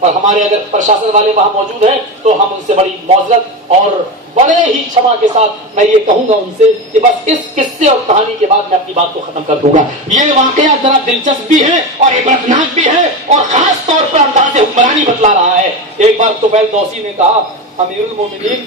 اور ہمارے اگر پرشاسن والے وہاں موجود ہیں تو ہم ان سے بڑی معذرت اور بڑے ہی چھما کے ساتھ میں یہ کہوں گا ان سے کہ بس اس قصے اور کہانی کے بعد میں اپنی بات کو ختم کر دوں گا. یہ واقعہ ذرا دلچسپ بھی ہے اور عبرتناک بھی ہے, اور خاص طور پر انداز حکمرانی بتلا رہا ہے. ایک بار طفیل دوسی نے کہا امیر المومنین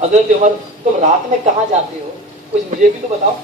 حضرت عمر تم رات میں کہاں جاتے ہو, کچھ مجھے بھی تو بتاؤ.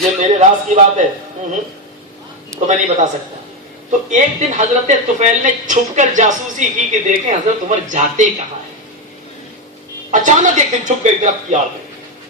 یہ میرے راز کی بات ہے تو میں نہیں بتا سکتا. تو ایک دن حضرت طفیل نے چھپ کر جاسوسی کی کہ دیکھیں حضرت عمر جاتے کہاں ہیں. اچانک ایک دن چھپ گئے درخت کی آڑ میں.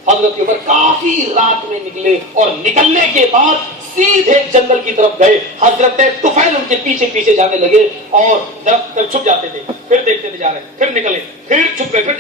حضرت عمر کافی رات میں نکلے, اور نکلنے کے بعد سیدھے جنگل کی طرف گئے. حضرت طفیل ان کے پیچھے پیچھے جانے لگے اور درخت پر چھپ جاتے تھے, پھر دیکھتے تھے جا رہے ہیں, پھر نکلے, پھر چھپ گئے, پھر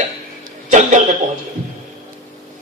جنگل میں پہنچ گئے.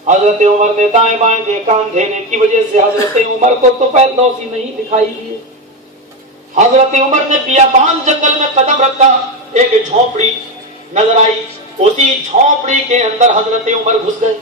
حضرت عمر نے دائیں بائیں دیکھا, اندھیرے کی وجہ سے حضرت عمر کو طفیل دوسی نہیں دکھائی دیے. حضرت عمر نے بیابان جنگل میں قدم رکھا, ایک جھونپڑی نظر آئی, اسی جھونپڑی کے اندر حضرت عمر گھس گئے.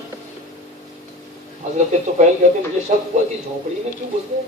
حضرت طفیل کہتے ہیں مجھے شک ہوا کہ جھونپڑی میں کیوں گھس گئے.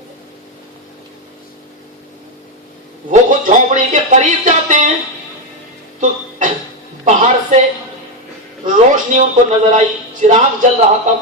وہ خود جھونپڑی کے قریب جاتے ہیں تو باہر سے روشنی ان کو نظر آئی, چراغ جل رہا تھا,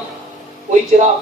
کوئی چراغ.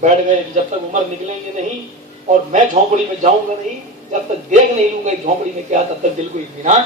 بیٹھ گئے, جب تک عمر نکلیں گے نہیں اور میں جھونپڑی میں جاؤں گا نہیں, جب تک دیکھ نہیں لوں گا جھونپڑی میں کیا, تب تک دل کو اطمینان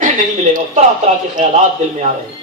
نہیں ملے گا. طرح طرح کے خیالات دل میں آ رہے ہیں.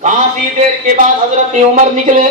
کافی دیر کے بعد حضرت عمر نکلے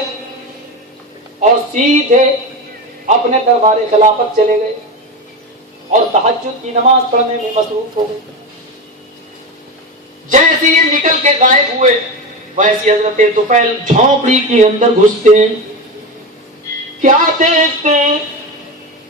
اور سیدھے اپنے دربار خلافت چلے گئے اور تہجد کی نماز پڑھنے میں مصروف ہو گئے. جیسے یہ نکل کے غائب ہوئے ویسی حضرت طفیل جھونپڑی کے اندر گھستے ہیں. کیا دیکھتے ہیں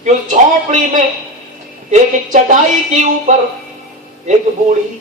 کہ اس جھونپڑی میں ایک چٹائی کے اوپر ایک بوڑھی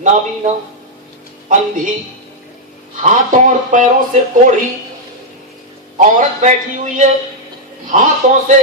نابینا اندھی ہاتھوں اور پیروں سے کوڑھی عورت بیٹھی ہوئی ہے. ہاتھوں سے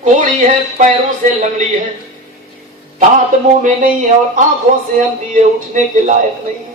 کوڑھی ہے, پیروں سے لنگڑی ہے, دانت منہ میں نہیں ہے اور آنکھوں سے اندھی ہے, اٹھنے کے لائق نہیں ہے.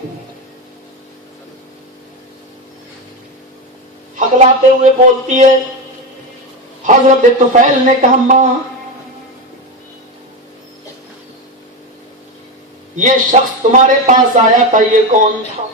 ہکلاتے ہوئے بولتی ہے. حضرت طفیل نے کہا ماں یہ شخص تمہارے پاس آیا تھا یہ کون تھا؟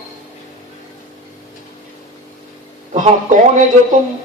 کہا کون ہے جو تم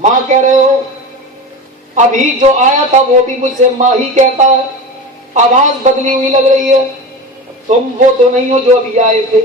ماں کہہ رہے ہو؟ ابھی جو آیا تھا وہ بھی مجھ سے ماں ہی کہتا ہے, آواز بدلی ہوئی لگ رہی ہے. تم وہ تو نہیں ہو جو ابھی آئے تھے.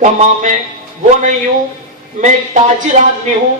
کہا ماں میں وہ نہیں ہوں, میں ایک تاجر آدمی ہوں,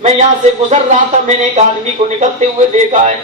میں یہاں سے گزر رہا تھا, میں نے ایک آدمی کو نکلتے ہوئے دیکھا ہے,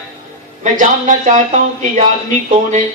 میں جاننا چاہتا ہوں کہ یہ آدمی کون ہے,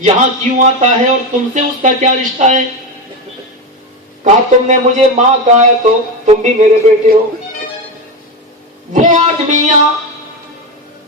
یہاں کیوں آتا ہے اور تم سے اس کا کیا رشتہ ہے. کہا تم نے مجھے ماں کہا ہے تو تم بھی میرے بیٹے ہو. وہ آدمی یہاں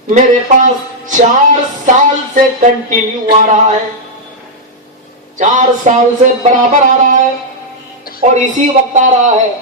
میرے پاس 4 سال سے کنٹینیو آ رہا ہے, 4 سال سے برابر آ رہا ہے اور اسی وقت آ رہا ہے.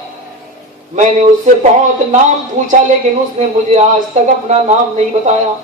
میں نے اس سے بہت نام پوچھا لیکن اس نے مجھے آج تک اپنا نام نہیں بتایا.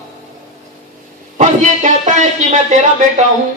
بس یہ کہتا ہے کہ میں تیرا بیٹا ہوں.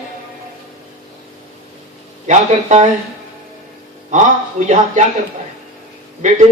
کیا کرتا ہے؟ ہاں وہ یہاں کیا کرتا ہے بیٹے؟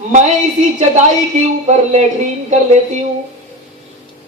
میں اسی چٹائی کے اوپر لیٹرین کر لیتی ہوں,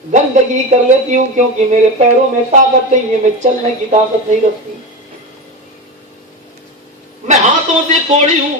گندگی کر لیتی ہوں, کیونکہ میرے پیروں میں طاقت نہیں ہے, میں چلنے کی طاقت نہیں رکھتی. میں ہاتھوں سے کوڑی ہوں,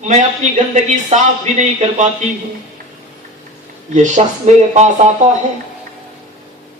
میں اپنی گندگی صاف بھی نہیں کر پاتی ہوں. یہ شخص میرے پاس آتا ہے,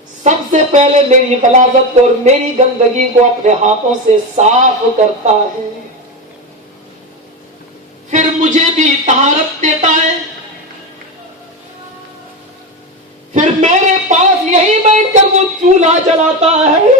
سب سے پہلے میری غلاظت اور میری گندگی کو اپنے ہاتھوں سے صاف کرتا ہے, پھر مجھے بھی طہارت دیتا ہے, پھر میرے پاس یہی بیٹھ کر وہ چولہا جلاتا ہے,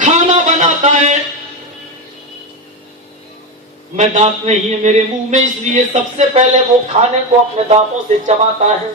کھانا بناتا ہے. میں دانت نہیں ہے میرے منہ میں, اس لیے سب سے پہلے وہ کھانے کو اپنے دانتوں سے چباتا ہے,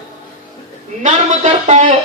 نرم کرتا ہے,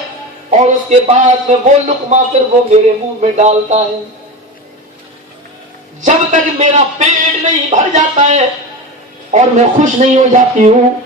اور اس کے بعد میں وہ لقمہ پھر وہ میرے منہ میں ڈالتا ہے. جب تک میرا پیٹ نہیں بھر جاتا ہے اور میں خوش نہیں ہو جاتی ہوں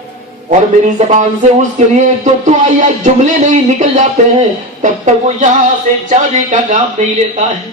اور میری زبان سے اس کے لیے تو یا جملے نہیں نکل جاتے ہیں, تب تک وہ یہاں سے جانے کا نام نہیں لیتا ہے.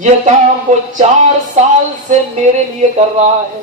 یہ کام وہ 4 سال سے میرے لیے کر رہا ہے.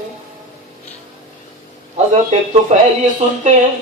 حضرت طفیل یہ سنتے ہیں,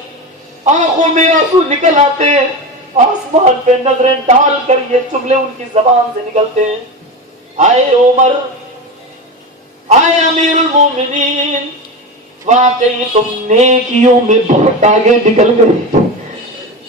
آنکھوں میں آنسو نکل آتے ہیں, آسمان پہ نظریں ڈال کر یہ جملے ان کی زبان سے نکلتے ہیں. آئے عمر, آئے امیر المومنین, واقعی تم نیکیوں میں بہت آگے نکل گئے,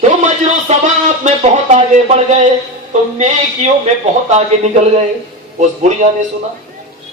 تم اجر و ثواب میں بہت آگے بڑھ گئے, تم نیکیوں میں بہت آگے نکل گئے. اس بڑھیا نے سنا,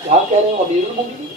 کیا کہہ رہے ہیں امیر المومنین؟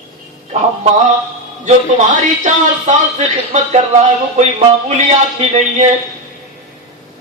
کہا ماں جو تمہاری 4 سال سے خدمت کر رہا ہے وہ کوئی معمولی آدمی نہیں ہے,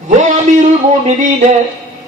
وہ امیر المومنین ہے,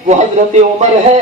وہ حضرت عمر ہے.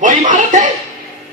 وہ عمارت ہے.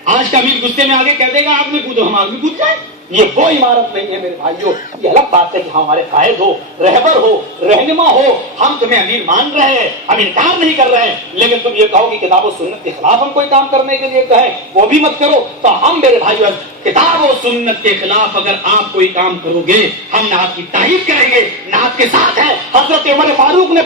آج کا امیر غصے میں آگے کہہ دے گا آپ میں کودو ہم آگ میں کود جائیں. یہ وہ عمارت نہیں ہے میرے بھائیوں. یہ الگ بات ہے کہ ہمارے قائد ہو, رہبر ہو, رہنما ہو, ہم تمہیں امیر مان رہے ہیں, ہم انکار نہیں کر رہے ہیں, لیکن تم یہ کہو کہ کتاب و سنت کے خلاف ہم کوئی کام کرنے کے لیے کہیں وہ بھی مت کرو. تو ہم میرے بھائیوں کتاب و سنت کے خلاف اگر آپ کوئی کام کرو گے ہم نہ آپ کی تعریف کریں گے نہ آپ کے ساتھ ہیں. حضرت عمر فاروق نے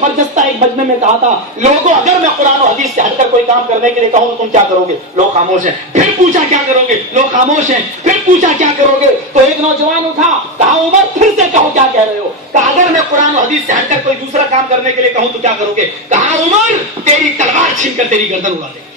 برجستہ ایک مجمع میں کہا تھا, لوگوں اگر میں قرآن و حدیث سے ہٹ کر کوئی کام کرنے کے لیے کہوں تو تم کیا کرو گے؟ لوگ خاموش ہیں. پھر پوچھا کیا کرو گے؟ لوگ خاموش ہیں. پھر پوچھا کیا کرو گے؟ تو ایک نوجوان اٹھا, کہا عمر پھر سے کہو کیا کہہ رہے ہو؟ کہا اگر میں قرآن و حدیث سے ہٹ کر کوئی دوسرا کام کرنے کے لیے کہوں تو کیا کرو گے؟ کہا عمر تیری تلوار چھین کر تیری گردن اڑا دے.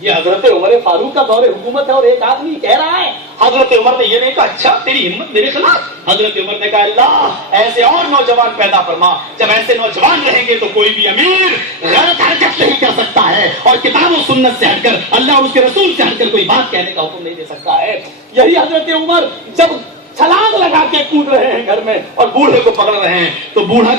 یہ حضرت عمر فاروق کا دور حکومت ہے اور ایک آدمی کہہ رہا ہے. حضرت عمر نے یہ نہیں کہا اچھا تیری ہمت میرے خلاف. حضرت عمر نے کہا اللہ ایسے اور نوجوان پیدا فرما. جب ایسے نوجوان رہیں گے تو کوئی بھی امیر غلط حرکت نہیں کر سکتا ہے اور کتاب و سنت سے ہٹ کر اللہ اور اس کے رسول سے ہٹ کر کوئی بات کہنے کا حکم نہیں دے سکتا ہے. یہی حضرت عمر جب چھلانگ لگا کے کود رہے ہیں گھر میں اور بوڑھے کو پکڑ رہے ہیں تو بوڑھا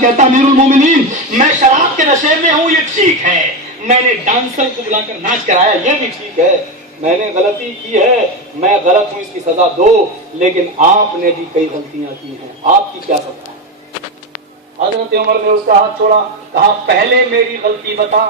کہتا امیر المومنین میں شراب کے نشے میں ہوں, یہ ٹھیک ہے. میں نے ڈانسر کو بلا کر ناچ کرایا, یہ بھی ٹھیک ہے. میں نے غلطی کی ہے, میں غلط ہوں, اس کی سزا دو. لیکن آپ نے بھی کئی غلطیاں کی ہیں, آپ کی کیا سزا ہے؟ حضرت عمر نے اس کا ہاتھ چھوڑا, کہا پہلے میری غلطی بتا.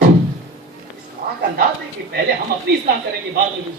اس کا انداز ہے کہ پہلے ہم اپنی اصلاح کریں گے بعد میں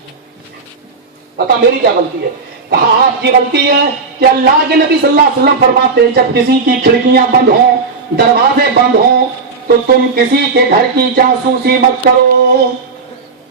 بتا میری کیا غلطی ہے. کہا آپ کی غلطی ہے کہ اللہ کے نبی صلی اللہ علیہ وسلم فرماتے ہیں جب کسی کی کھڑکیاں بند ہوں, دروازے بند ہوں تو تم کسی کے گھر کی جاسوسی مت کرو.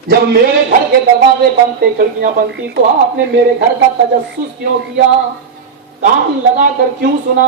جب میرے گھر کے دروازے بند تھے, کھڑکیاں بند تھی, تو آپ نے میرے گھر کا تجسس کیوں کیا؟ کان لگا کر کیوں سنا؟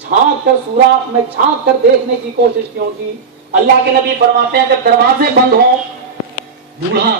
جھانک کر سوراخ میں جھانک کر دیکھنے کی کوشش کیوں کی؟ اللہ کے نبی فرماتے ہیں جب دروازے بند ہوں. بوڑھا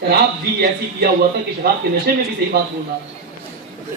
شراب بھی ایسی کیا ہوا تھا کہ شراب کے نشے میں بھی صحیح بات بول رہا تھا.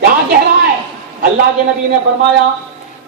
کیا کہہ رہا ہے؟ اللہ کے نبی نے فرمایا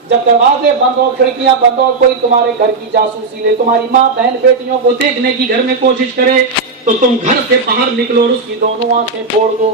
جب دروازے بند ہو, کھڑکیاں بند ہو, کوئی تمہارے گھر کی جاسوسی لے, تمہاری ماں بہن بیٹیوں کو دیکھنے کی گھر میں کوشش کرے, تو تم گھر سے باہر نکلو اور اس کی دونوں آنکھیں پھوڑ دو.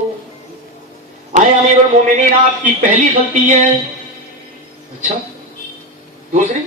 آئے امیر المومنین آپ کی پہلی غلطی ہے. اچھا دوسری؟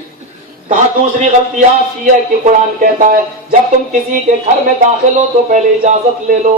کہا دوسری غلطی آپ کی ہے کہ قرآن کہتا ہے جب تم کسی کے گھر میں داخل ہو تو پہلے اجازت لے لو.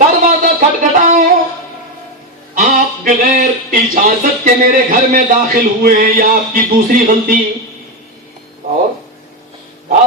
دروازہ کھٹکھٹاؤ, آپ بغیر اجازت کے میرے گھر میں داخل ہوئے ہیں, یہ آپ کی دوسری غلطی. اور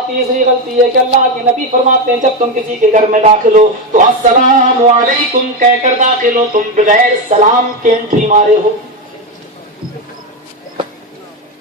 تیسری غلطی ہے کہ اللہ کے نبی فرماتے ہیں جب تم کسی کے گھر میں داخل ہو تو السلام علیکم کہہ کر داخل ہو, تم بغیر سلام کے انٹری مارے ہو.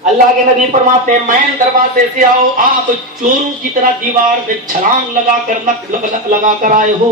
اللہ کے نبی فرماتے ہیں مین دروازے سے آؤ, آپ چوروں کی طرح دیوار پہ چھلانگ لگا کر نک لگا کر آئے ہو.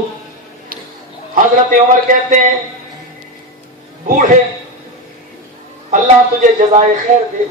حضرت عمر کہتے ہیں بوڑھے اللہ تجھے جزائے خیر دے,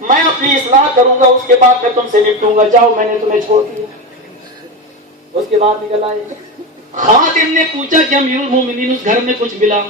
میں اپنی اصلاح کروں گا, اس کے بعد میں تم سے نپٹوں گا, جاؤ میں نے تمہیں چھوڑ دیا. اس کے بعد نکل آئے. خادم نے پوچھا کہ امیر المومنین اس گھر میں کچھ ملا؟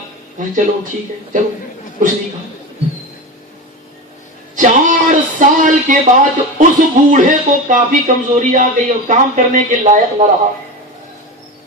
چلو ٹھیک ہے, چلو کچھ نہیں کہا. 4 سال کے بعد اس بوڑھے کو کافی کمزوری آ گئی اور کام کرنے کے لائق نہ رہا,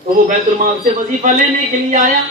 تو وہ بیت المال سے وظیفہ لینے کے لیے آیا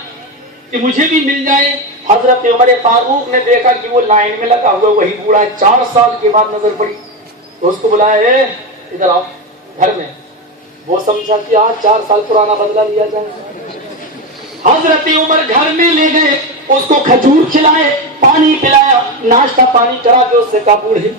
کہ مجھے بھی مل جائے. حضرت عمر فاروق نے دیکھا کہ وہ لائن میں لگا ہوا وہی بوڑھا 4 سال کے بعد نظر پڑی تو اس کو بلایا, ادھر آؤ گھر میں. وہ سمجھا کہ آج 4 سال پرانا بدلہ لیا جائے. حضرت عمر گھر میں لے گئے, اس کو کھجور کھلائے, پانی پلایا, ناشتہ پانی کرا کے اس سے کہا بوڑھے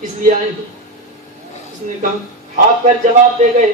اس لیے آئے ہو؟ اس نے کہا ہاتھ پیر جواب دے گئے.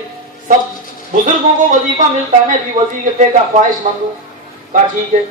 سب بزرگوں کو وظیفہ ملتا ہے, میں بھی وظیفے کا خواہش مند ہوں. کہا ٹھیک ہے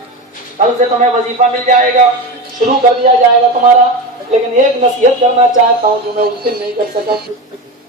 کل سے تمہیں وظیفہ مل جائے گا, شروع کر دیا جائے گا تمہارا, لیکن ایک نصیحت کرنا چاہتا ہوں جو میں اس دن نہیں کر سکا.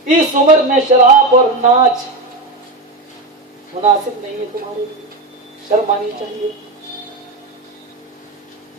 اس عمر میں شراب اور ناچ مناسب نہیں ہے تمہارے لیے, شرم آنی چاہیے.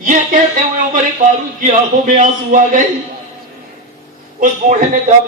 یہ کہتے ہوئے عمر فاروق کی آنکھوں میں آنسو آ گئے. اس بوڑھے نے کہا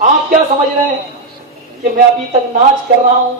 آپ کیا سمجھ رہے ہیں کہ میں ابھی تک ناچ کر رہا ہوں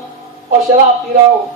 اور شراب پی رہا ہوں؟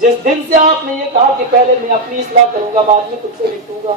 جس دن سے آپ نے یہ کہا کہ پہلے میں اپنی اصلاح کروں گا بعد میں تم سے نپٹوں گا,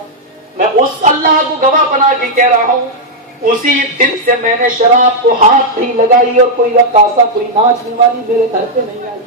میں اس اللہ کو گواہ بنا کے کہہ رہا ہوں اسی دن سے میں نے شراب کو ہاتھ نہیں لگائی اور کوئی رقاصہ کوئی ناچنے والی میرے گھر پہ نہیں آئی.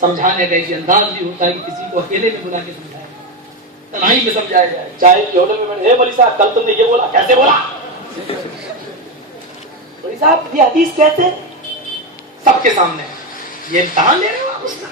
سمجھانے کا ایک انداز بھی ہوتا ہے کہ کسی کو اکیلے میں بلا کے سمجھایا تنہائی میں سمجھایا جائے. چائے کے ہوٹل میں اے مولوی صاحب کل تم نے یہ بولا, کیسے بولا؟ صاحب یہ حدیث کہتے ہیں سب کے سامنے یہ امتحان لے رہے ہو آپ اس کا.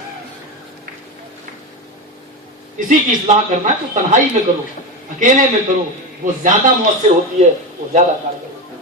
کسی کی اصلاح کرنا ہے تو تنہائی میں کرو, اکیلے میں کرو, وہ زیادہ مؤثر ہوتی ہے, وہ زیادہ کارگر ہوتی ہے.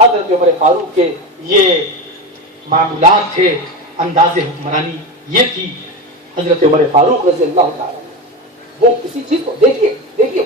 حضرت عمر فاروق کے یہ معمولات تھے, انداز حکمرانی یہ تھی حضرت عمر فاروق رضی اللہ تعالیٰ. وہ کسی چیز کو دیکھیے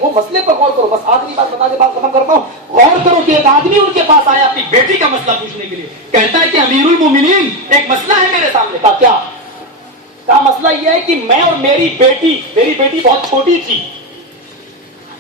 وہ مسئلے پر غور کرو. بس آخری بات بتا کے بات ختم کرتا ہوں. غور کرو کہ ایک آدمی ان کے پاس آیا اپنی بیٹی کا مسئلہ پوچھنے کے لیے, کہتا ہے کہ امیر المومنین ایک مسئلہ ہے میرے سامنے. کیا مسئلہ یہ ہے کہ میں اور میری بیٹی بہت چھوٹی تھی,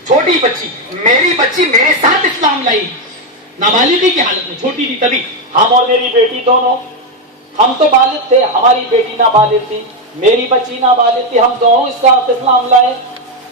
چھوٹی بچی, میری بچی میرے ساتھ اسلام لائی, نابالغی کی حالت میں چھوٹی تھی. تبھی ہم اور میری بیٹی دونوں, ہم تو بالغ تھے, ہماری بیٹی نابالغ تھی, میری بچی نابالغ تھی, ہم دونوں اس ساتھ اسلام لائے.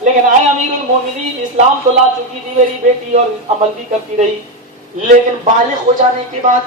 لیکن آئے امیر المومنین, اسلام تو لا چکی تھی میری بیٹی اور عمل بھی کرتی رہی, لیکن بالغ ہو جانے کے بعد,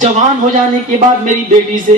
جوان ہو جانے کے بعد میری بیٹی سے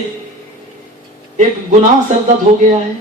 ایک گناہ سرزد ہو گیا ہے,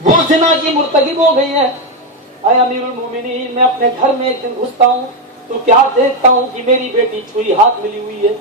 وہ زنا کی مرتکب ہو گئی ہے. اے امیر المومنین, میں اپنے گھر میں ایک دن گھستا ہوں تو کیا دیکھتا ہوں کہ میری بیٹی چھری ہاتھ ملی ہوئی ہے,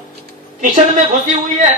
کچن میں گھسی ہوئی ہے,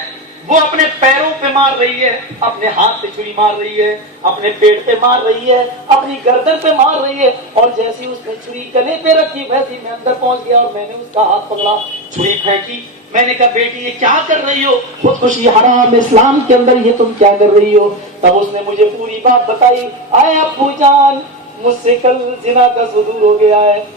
وہ اپنے پیروں پہ مار رہی ہے, اپنے ہاتھ پہ چھری مار رہی ہے, اپنے پیٹ پہ مار رہی ہے, اپنی گردن پہ مار رہی ہے. اور جیسی اس نے چھری گلے پہ رکھی ویسی میں اندر پہنچ گیا اور میں نے اس کا ہاتھ پکڑا, چھری پھینکی. میں نے کہا بیٹی یہ کیا کر رہی ہو, خودکشی حرام, اسلام کے اندر یہ تم کیا کر رہی ہو؟ تب اس نے مجھے پوری بات بتائی. اے ابو جان, مجھ سے کل زنا کا صدور ہو گیا ہے,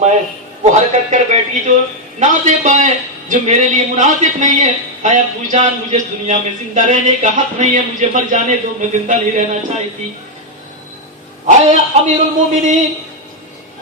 میں وہ حرکت کر بیٹھی جو نازیبا ہے, جو میرے لیے مناسب نہیں ہے. اے ابو جان, مجھے اس دنیا میں زندہ رہنے کا حق نہیں ہے, مجھے مر جانے دو, میں زندہ نہیں رہنا چاہتی. اے امیر المومنین,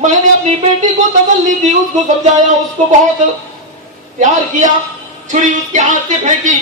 میں نے اپنی بیٹی کو تسلی دی, اس کو سمجھایا, اس کو بہت پیار کیا, چھری اس کے ہاتھ سے پھینکی.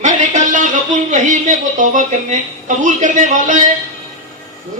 میں نے کہا اللہ غفور رحیم ہے, وہ توبہ کرنے قبول کرنے والا ہے.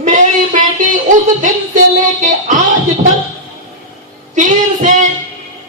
میری بیٹی اس دن سے لے کے آج تک 3 سے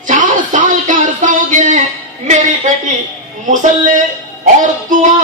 4 سال کا عرصہ ہو گیا ہے, میری بیٹی مصلی اور دعا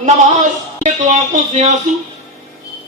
نماز کے تو آنکھوں سے آنسو.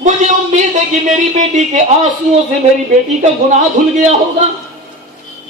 مجھے امید ہے کہ میری بیٹی کے آنسوؤں سے میری بیٹی کا گناہ دھل گیا ہوگا.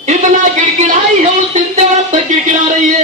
اتنا گڑگڑائی ہے, اس دن سے اب تک گڑگڑا رہی ہے.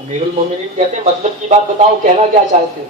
امیر المومنین کہتے ہیں مطلب کی بات بتاؤ, کہنا کیا چاہتے ہیں,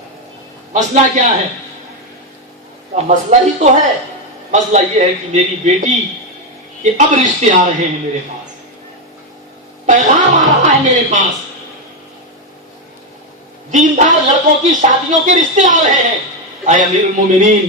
مسئلہ کیا ہے؟ مسئلہ ہی تو ہے, مسئلہ یہ ہے کہ میری بیٹی کے اب رشتے آ رہے ہیں میرے پاس, پیغام آ رہا ہے میرے پاس, دیندار لڑکوں کی شادیوں کے رشتے آ رہے ہیں. اے امیر المومنین,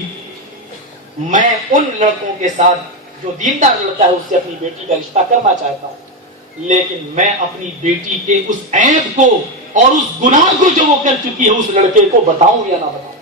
میں ان لڑکوں کے ساتھ جو دیندار لڑکا ہے اس سے اپنی بیٹی کا رشتہ کرنا چاہتا ہوں, لیکن میں اپنی بیٹی کے اس عیب کو اور اس گناہ کو جو وہ کر چکی ہے اس لڑکے کو بتاؤں یا نہ بتاؤں.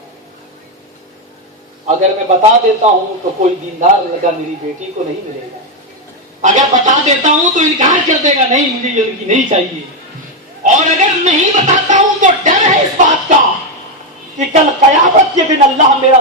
اگر میں بتا دیتا ہوں تو کوئی دیندار لڑکا میری بیٹی کو نہیں ملے گا, اگر بتا دیتا ہوں تو انکار کر دے گا, نہیں مجھے یہ لڑکی نہیں چاہیے. اور اگر نہیں بتاتا ہوں تو ڈر ہے اس بات کا کہ کل قیامت کے دن اللہ میرا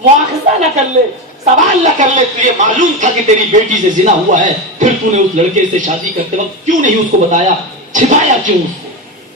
مواخذہ نہ کر لے, سوال نہ کر لے, تجھے معلوم تھا کہ تیری بیٹی سے زنا ہوا ہے, پھر تو نے اس لڑکے سے شادی کرتے وقت کیوں نہیں اس کو بتایا, چھپایا کیوں اس کو؟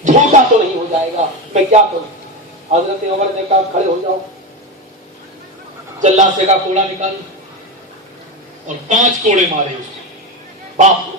دھوکہ تو نہیں ہو جائے گا, میں کیا کروں؟ حضرت عمر نے کہا کھڑے ہو جاؤ, جلاسے کا کوڑا نکالو اور 5 کوڑے مارے اس کو, باپ کو.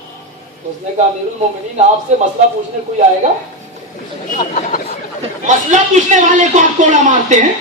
اس نے کہا امیر المومنین, آپ سے مسئلہ پوچھنے کوئی آئے گا؟ مسئلہ پوچھنے والے کو آپ کوڑا مارتے ہیں,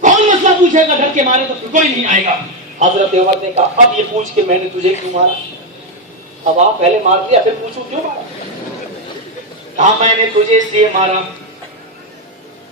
کون مسئلہ پوچھے گا؟ ڈر کے مارے تو کوئی نہیں آئے گا. حضرت عمر نے کہا اب یہ پوچھ کہ میں نے تجھے کیوں مارا؟ اب آپ پہلے مار دیا پھر پوچھو کیوں مارا؟ کہا میں نے تجھے اس لیے مارا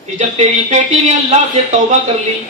کہ جب تیری بیٹی نے اللہ سے توبہ کر لی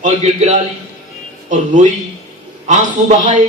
اور گڑ گڑا لی اور روئی, آنسو بہائے,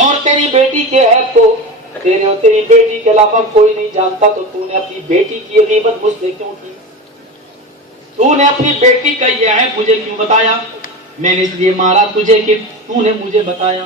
اور تیری بیٹی کے عیب کو تیرے اور تیری بیٹی کے علاوہ کوئی نہیں جانتا, تو نے اپنی بیٹی کی غیبت مجھ سے کیوں کی؟ تو نے اپنی بیٹی کا یہ عیب مجھے کیوں بتایا؟ میں نے اس لیے مارا تجھے کہ تو نے مجھے بتایا.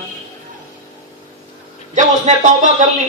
جب اس نے توبہ کر لی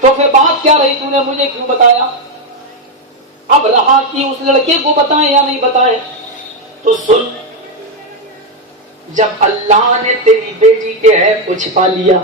تو پھر بات کیا رہی, تو نے مجھے کیوں بتایا؟ اب رہا کہ اس لڑکے کو بتائیں یا نہیں بتائیں. تو سن, جب اللہ نے تیری بیٹی کے عیب کو چھپا لیا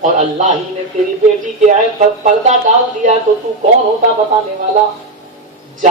اور اللہ ہی نے تیری بیٹی کے عیب پر پردہ ڈال دیا, تو تو کون ہوتا بتانے والا؟ جا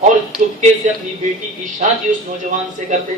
اور چپکے سے اپنی بیٹی کی شادی اس نوجوان سے کر دے,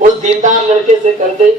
اس دیندار لڑکے سے کر دے,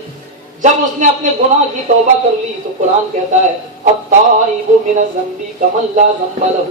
جب اس نے اپنے گناہ کی توبہ کر لی تو قرآن کہتا ہے التائب من الذنب کمن لا ذنب لہ،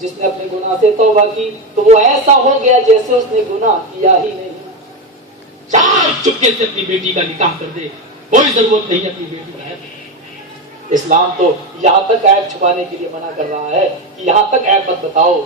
جس نے اپنے گناہ سے توبہ کی تو وہ ایسا ہو گیا جیسے اس نے گناہ کیا ہی نہیں۔ چار چپکے سے اپنی بیٹی کا نکاح کر دے، کوئی ضرورت نہیں اپنی بیٹی کا ہے۔ اسلام تو یہاں تک عیب چھپانے کے لیے منع کر رہا ہے کہ یہاں تک عیب مت بتاؤ۔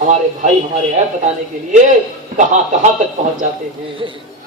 ہمارے بھائی ہمارے عیب بتانے کے لیے کہاں کہاں تک پہنچ جاتے ہیں۔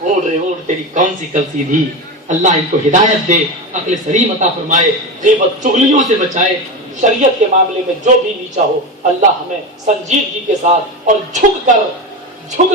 اونٹ رے اونٹ تیری کون سی کل سیدھی، اللہ ان کو ہدایت دے، عقل سلیم عطا فرمائے، غیبت چغلیوں سے بچائے۔ شریعت کے معاملے میں جو بھی نیچا ہو اللہ ہمیں سنجیدگی کے ساتھ اور جھک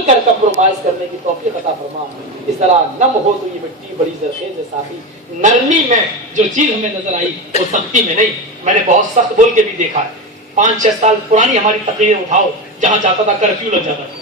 کر کمپرومائز کرنے کی توفیق عطا فرما۔ اس طرح نم ہو تو یہ مٹی بڑی زرخیز ہے صافی۔ نرمی میں جو چیز ہمیں نظر آئی وہ سختی میں نہیں۔ میں نے بہت سخت بول کے بھی دیکھا ہے، 5-6 سال پرانی ہماری تقریریں اٹھاؤ، جہاں جاتا تھا کرفیو لگ جاتا تھا،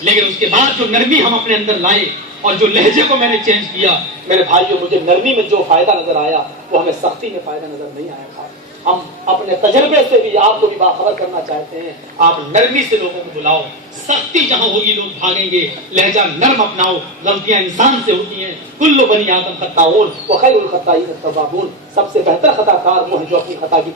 لیکن اس کے بعد جو نرمی ہم اپنے اندر لائے اور جو لہجے کو میں نے چینج کیا، میرے بھائیوں مجھے نرمی میں جو فائدہ نظر آیا وہ ہمیں سختی میں فائدہ نظر نہیں آیا تھا۔ ہم اپنے تجربے سے بھی آپ کو بھی باخبر کرنا چاہتے ہیں۔ آپ نرمی سے لوگوں کو بلاؤ، سختی جہاں ہوگی لوگ بھاگیں گے، لہجہ نرم اپناؤ، غلطیاں انسان سے ہوتی ہیں، کل بنی آدم خطاؤون وخیر الخطائین التوابون، سب سے بہتر خطا کار وہ ہیں جو اپنی خطا کی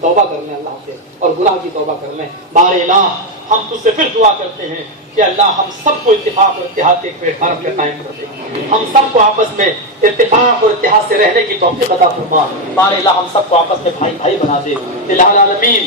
توبہ کر لیں اللہ سے اور گناہ کی توبہ کر لیں۔ بارے الہ ہم تجھ سے پھر دعا کرتے ہیں کہ اللہ ہم سب کو اتفاق اور اتحاد کے پلیٹ فارم پہ قائم کر دے، ہم سب کو آپس میں اتفاق اور اتحاد سے رہنے کی توفیق عطا فرما۔ بارے الہ ہم سب کو آپس میں بھائی بھائی بنا دے۔ الہ العالمین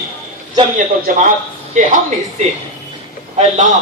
جمعیت اور جماعت کے ہم حصے ہیں، اے اللہ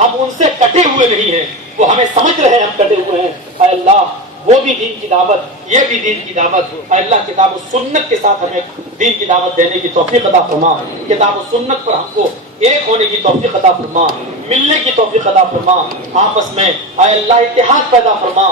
ہم ان سے کٹے ہوئے نہیں ہیں، وہ ہمیں سمجھ رہے ہیں ہم کٹے ہوئے ہیں۔ اے اللہ وہ بھی دین کی دعوت، یہ بھی دین کی دعوت، اے اللہ کتاب و سنت کے ساتھ ہمیں دین کی دعوت دینے کی توفیق عطا فرما۔ کتاب و سنت پر ہم کو ایک ہونے کی توفیق عطا فرما، ملنے کی توفیق عطا فرما، آپس میں اے اللہ اتحاد پیدا فرما،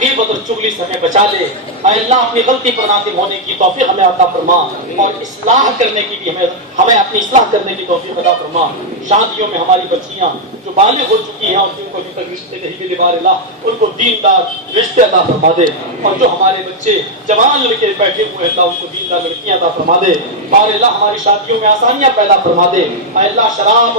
غیبت اور چغلی سے ہمیں بچا لے۔ اے اللہ اپنی غلطی پر نادم ہونے کی توفیق ہمیں عطا فرما اور اصلاح کرنے کی بھی ہمیں اپنی اصلاح کرنے کی توفیق عطا فرما۔ شادیوں میں ہماری بچیاں جو بالغ ہو چکی ہیں اور جن کو ابھی تک رشتے نہیں ملے، بار اللہ ان کو دیندار رشتے عطا فرما دے، اور جو ہمارے بچے جوان لڑکے بیٹھے ہوئے ہیں اللہ ان کو دیندار لڑکیاں عطا فرما دے۔ بار اللہ ہماری شادیوں میں آسانیاں پیدا فرما دے۔ اے اللہ شراب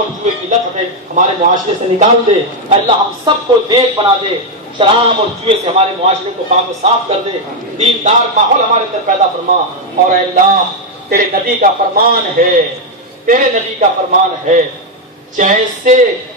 اور جوئے کی لت ہمیں ہمارے معاشرے سے نکال دے۔ اے اللہ ہم سب کو نیک بنا دے، شراب اور جوئے سے ہمارے معاشرے کو پاک و صاف کر دے، دیندار ماحول ہمارے اندر پیدا فرما۔ اور اے اللہ تیرے نبی کا فرمان ہے، تیرے نبی کا فرمان ہے، جیسے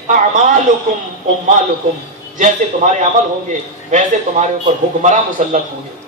اعمالکم امالکم، جیسے تمہارے عمل ہوں گے ویسے تمہارے اوپر حکمراں مسلط ہوں گے۔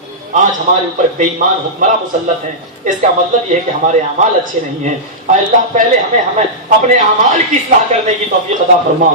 آج ہمارے اوپر بے ایمان حکمراں مسلط ہیں، اس کا مطلب یہ ہے کہ ہمارے اعمال اچھے نہیں ہیں۔ اے اللہ پہلے ہمیں اپنے اعمال کی اصلاح کرنے کی توفیق عطا فرما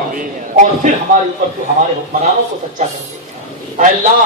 اور پھر ہمارے اوپر تو ہمارے حکمرانوں کو سچا کر دے۔ اے اللہ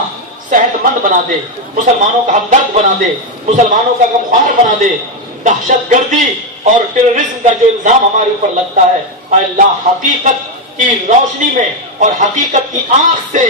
صحت مند بنا دے، مسلمانوں کا ہمدرد بنا دے، مسلمانوں کا غمخوار بنا دے۔ دہشت گردی اور ٹیررزم کا جو الزام ہمارے اوپر لگتا ہے، اے اللہ حقیقت کی روشنی میں اور حقیقت کی آنکھ سے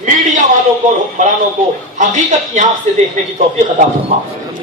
میڈیا والوں کو اور حکمرانوں کو حقیقت کی آنکھ سے دیکھنے کی توفیق عطا فرما۔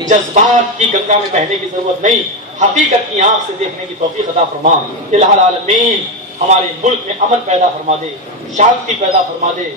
جذبات کی گنگا میں بہنے کی ضرورت نہیں، حقیقت کی آنکھ سے دیکھنے کی توفیق عطا فرما۔ الہ العالمین ہمارے ملک میں امن پیدا فرما دے، شانتی پیدا فرما دے،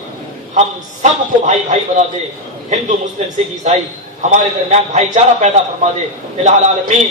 ہم سب کو بھائی بھائی بنا دے، ہندو مسلم سکھ عیسائی ہمارے درمیان بھائی چارہ پیدا فرما دے۔ الہ العالمین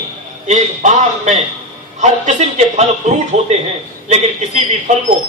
ایک باغ میں ہر قسم کے پھل فروٹ ہوتے ہیں لیکن کسی بھی پھل کو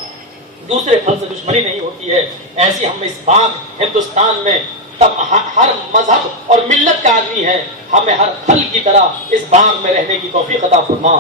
دوسرے پھل سے دشمنی نہیں ہوتی ہے، ایسی ہم اس باغ ہندوستان میں ہر مذہب اور ملت کا آدمی ہے، ہمیں ہر پھل کی طرح اس باغ میں رہنے کی توفیق عطا فرما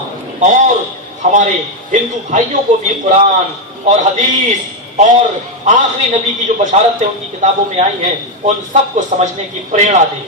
اور ہمارے ہندو بھائیوں کو بھی قرآن اور حدیث اور آخری نبی کی جو بشارتیں ان کی کتابوں میں آئی ہیں ان سب کو سمجھنے کی پریرنا دے،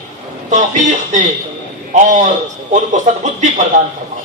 توفیق دے اور ان کو سدبدھی پردان فرما،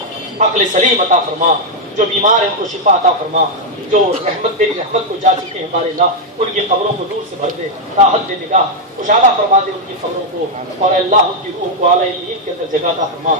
عقل سلیم عطا فرما، جو بیمار ہیں ان کو شفا عطا فرما، جو رحمت تیری رحمت کو جا چکے ہیں ہمارے اللہ ان کی قبروں کو نور سے بھر دے، راحت دے نگاہ کشادہ فرما دے ان کی قبروں کو، اور اللہ ان کی روح کو اعلی علیین کے اندر جگہ عطا فرما۔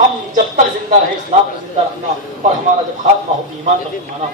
ہم جب تک زندہ رہیں اسلام میں زندہ رکھنا اور ہمارا جب خاتمہ ہو ایمان کا فرمانا۔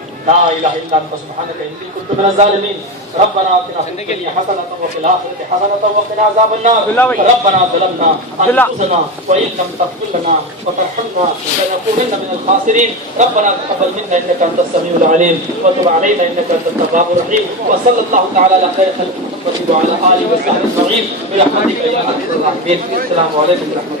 لا الہ الا انت سبحانک انی کنت من الظالمین۔ ربنا آتنا فی الدنیا حسنۃ وفی الآخرۃ حسنۃ وقنا عذاب النار۔ ربنا ظلمنا انفسنا وان لم تغفر لنا وترحمنا لنكونن من الخاسرین۔ ربنا تقبل منا انک انت السمیع العلیم وتب علینا انک انت التواب الرحیم۔ وصلی اللہ تعالی علی خیر خلق محمد وعلی آلہ وصحبہ اجمعین برحمتک یا ارحم الراحمین۔ السلام علیکم ورحمۃ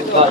اللہ۔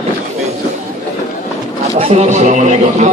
السلام علیکم۔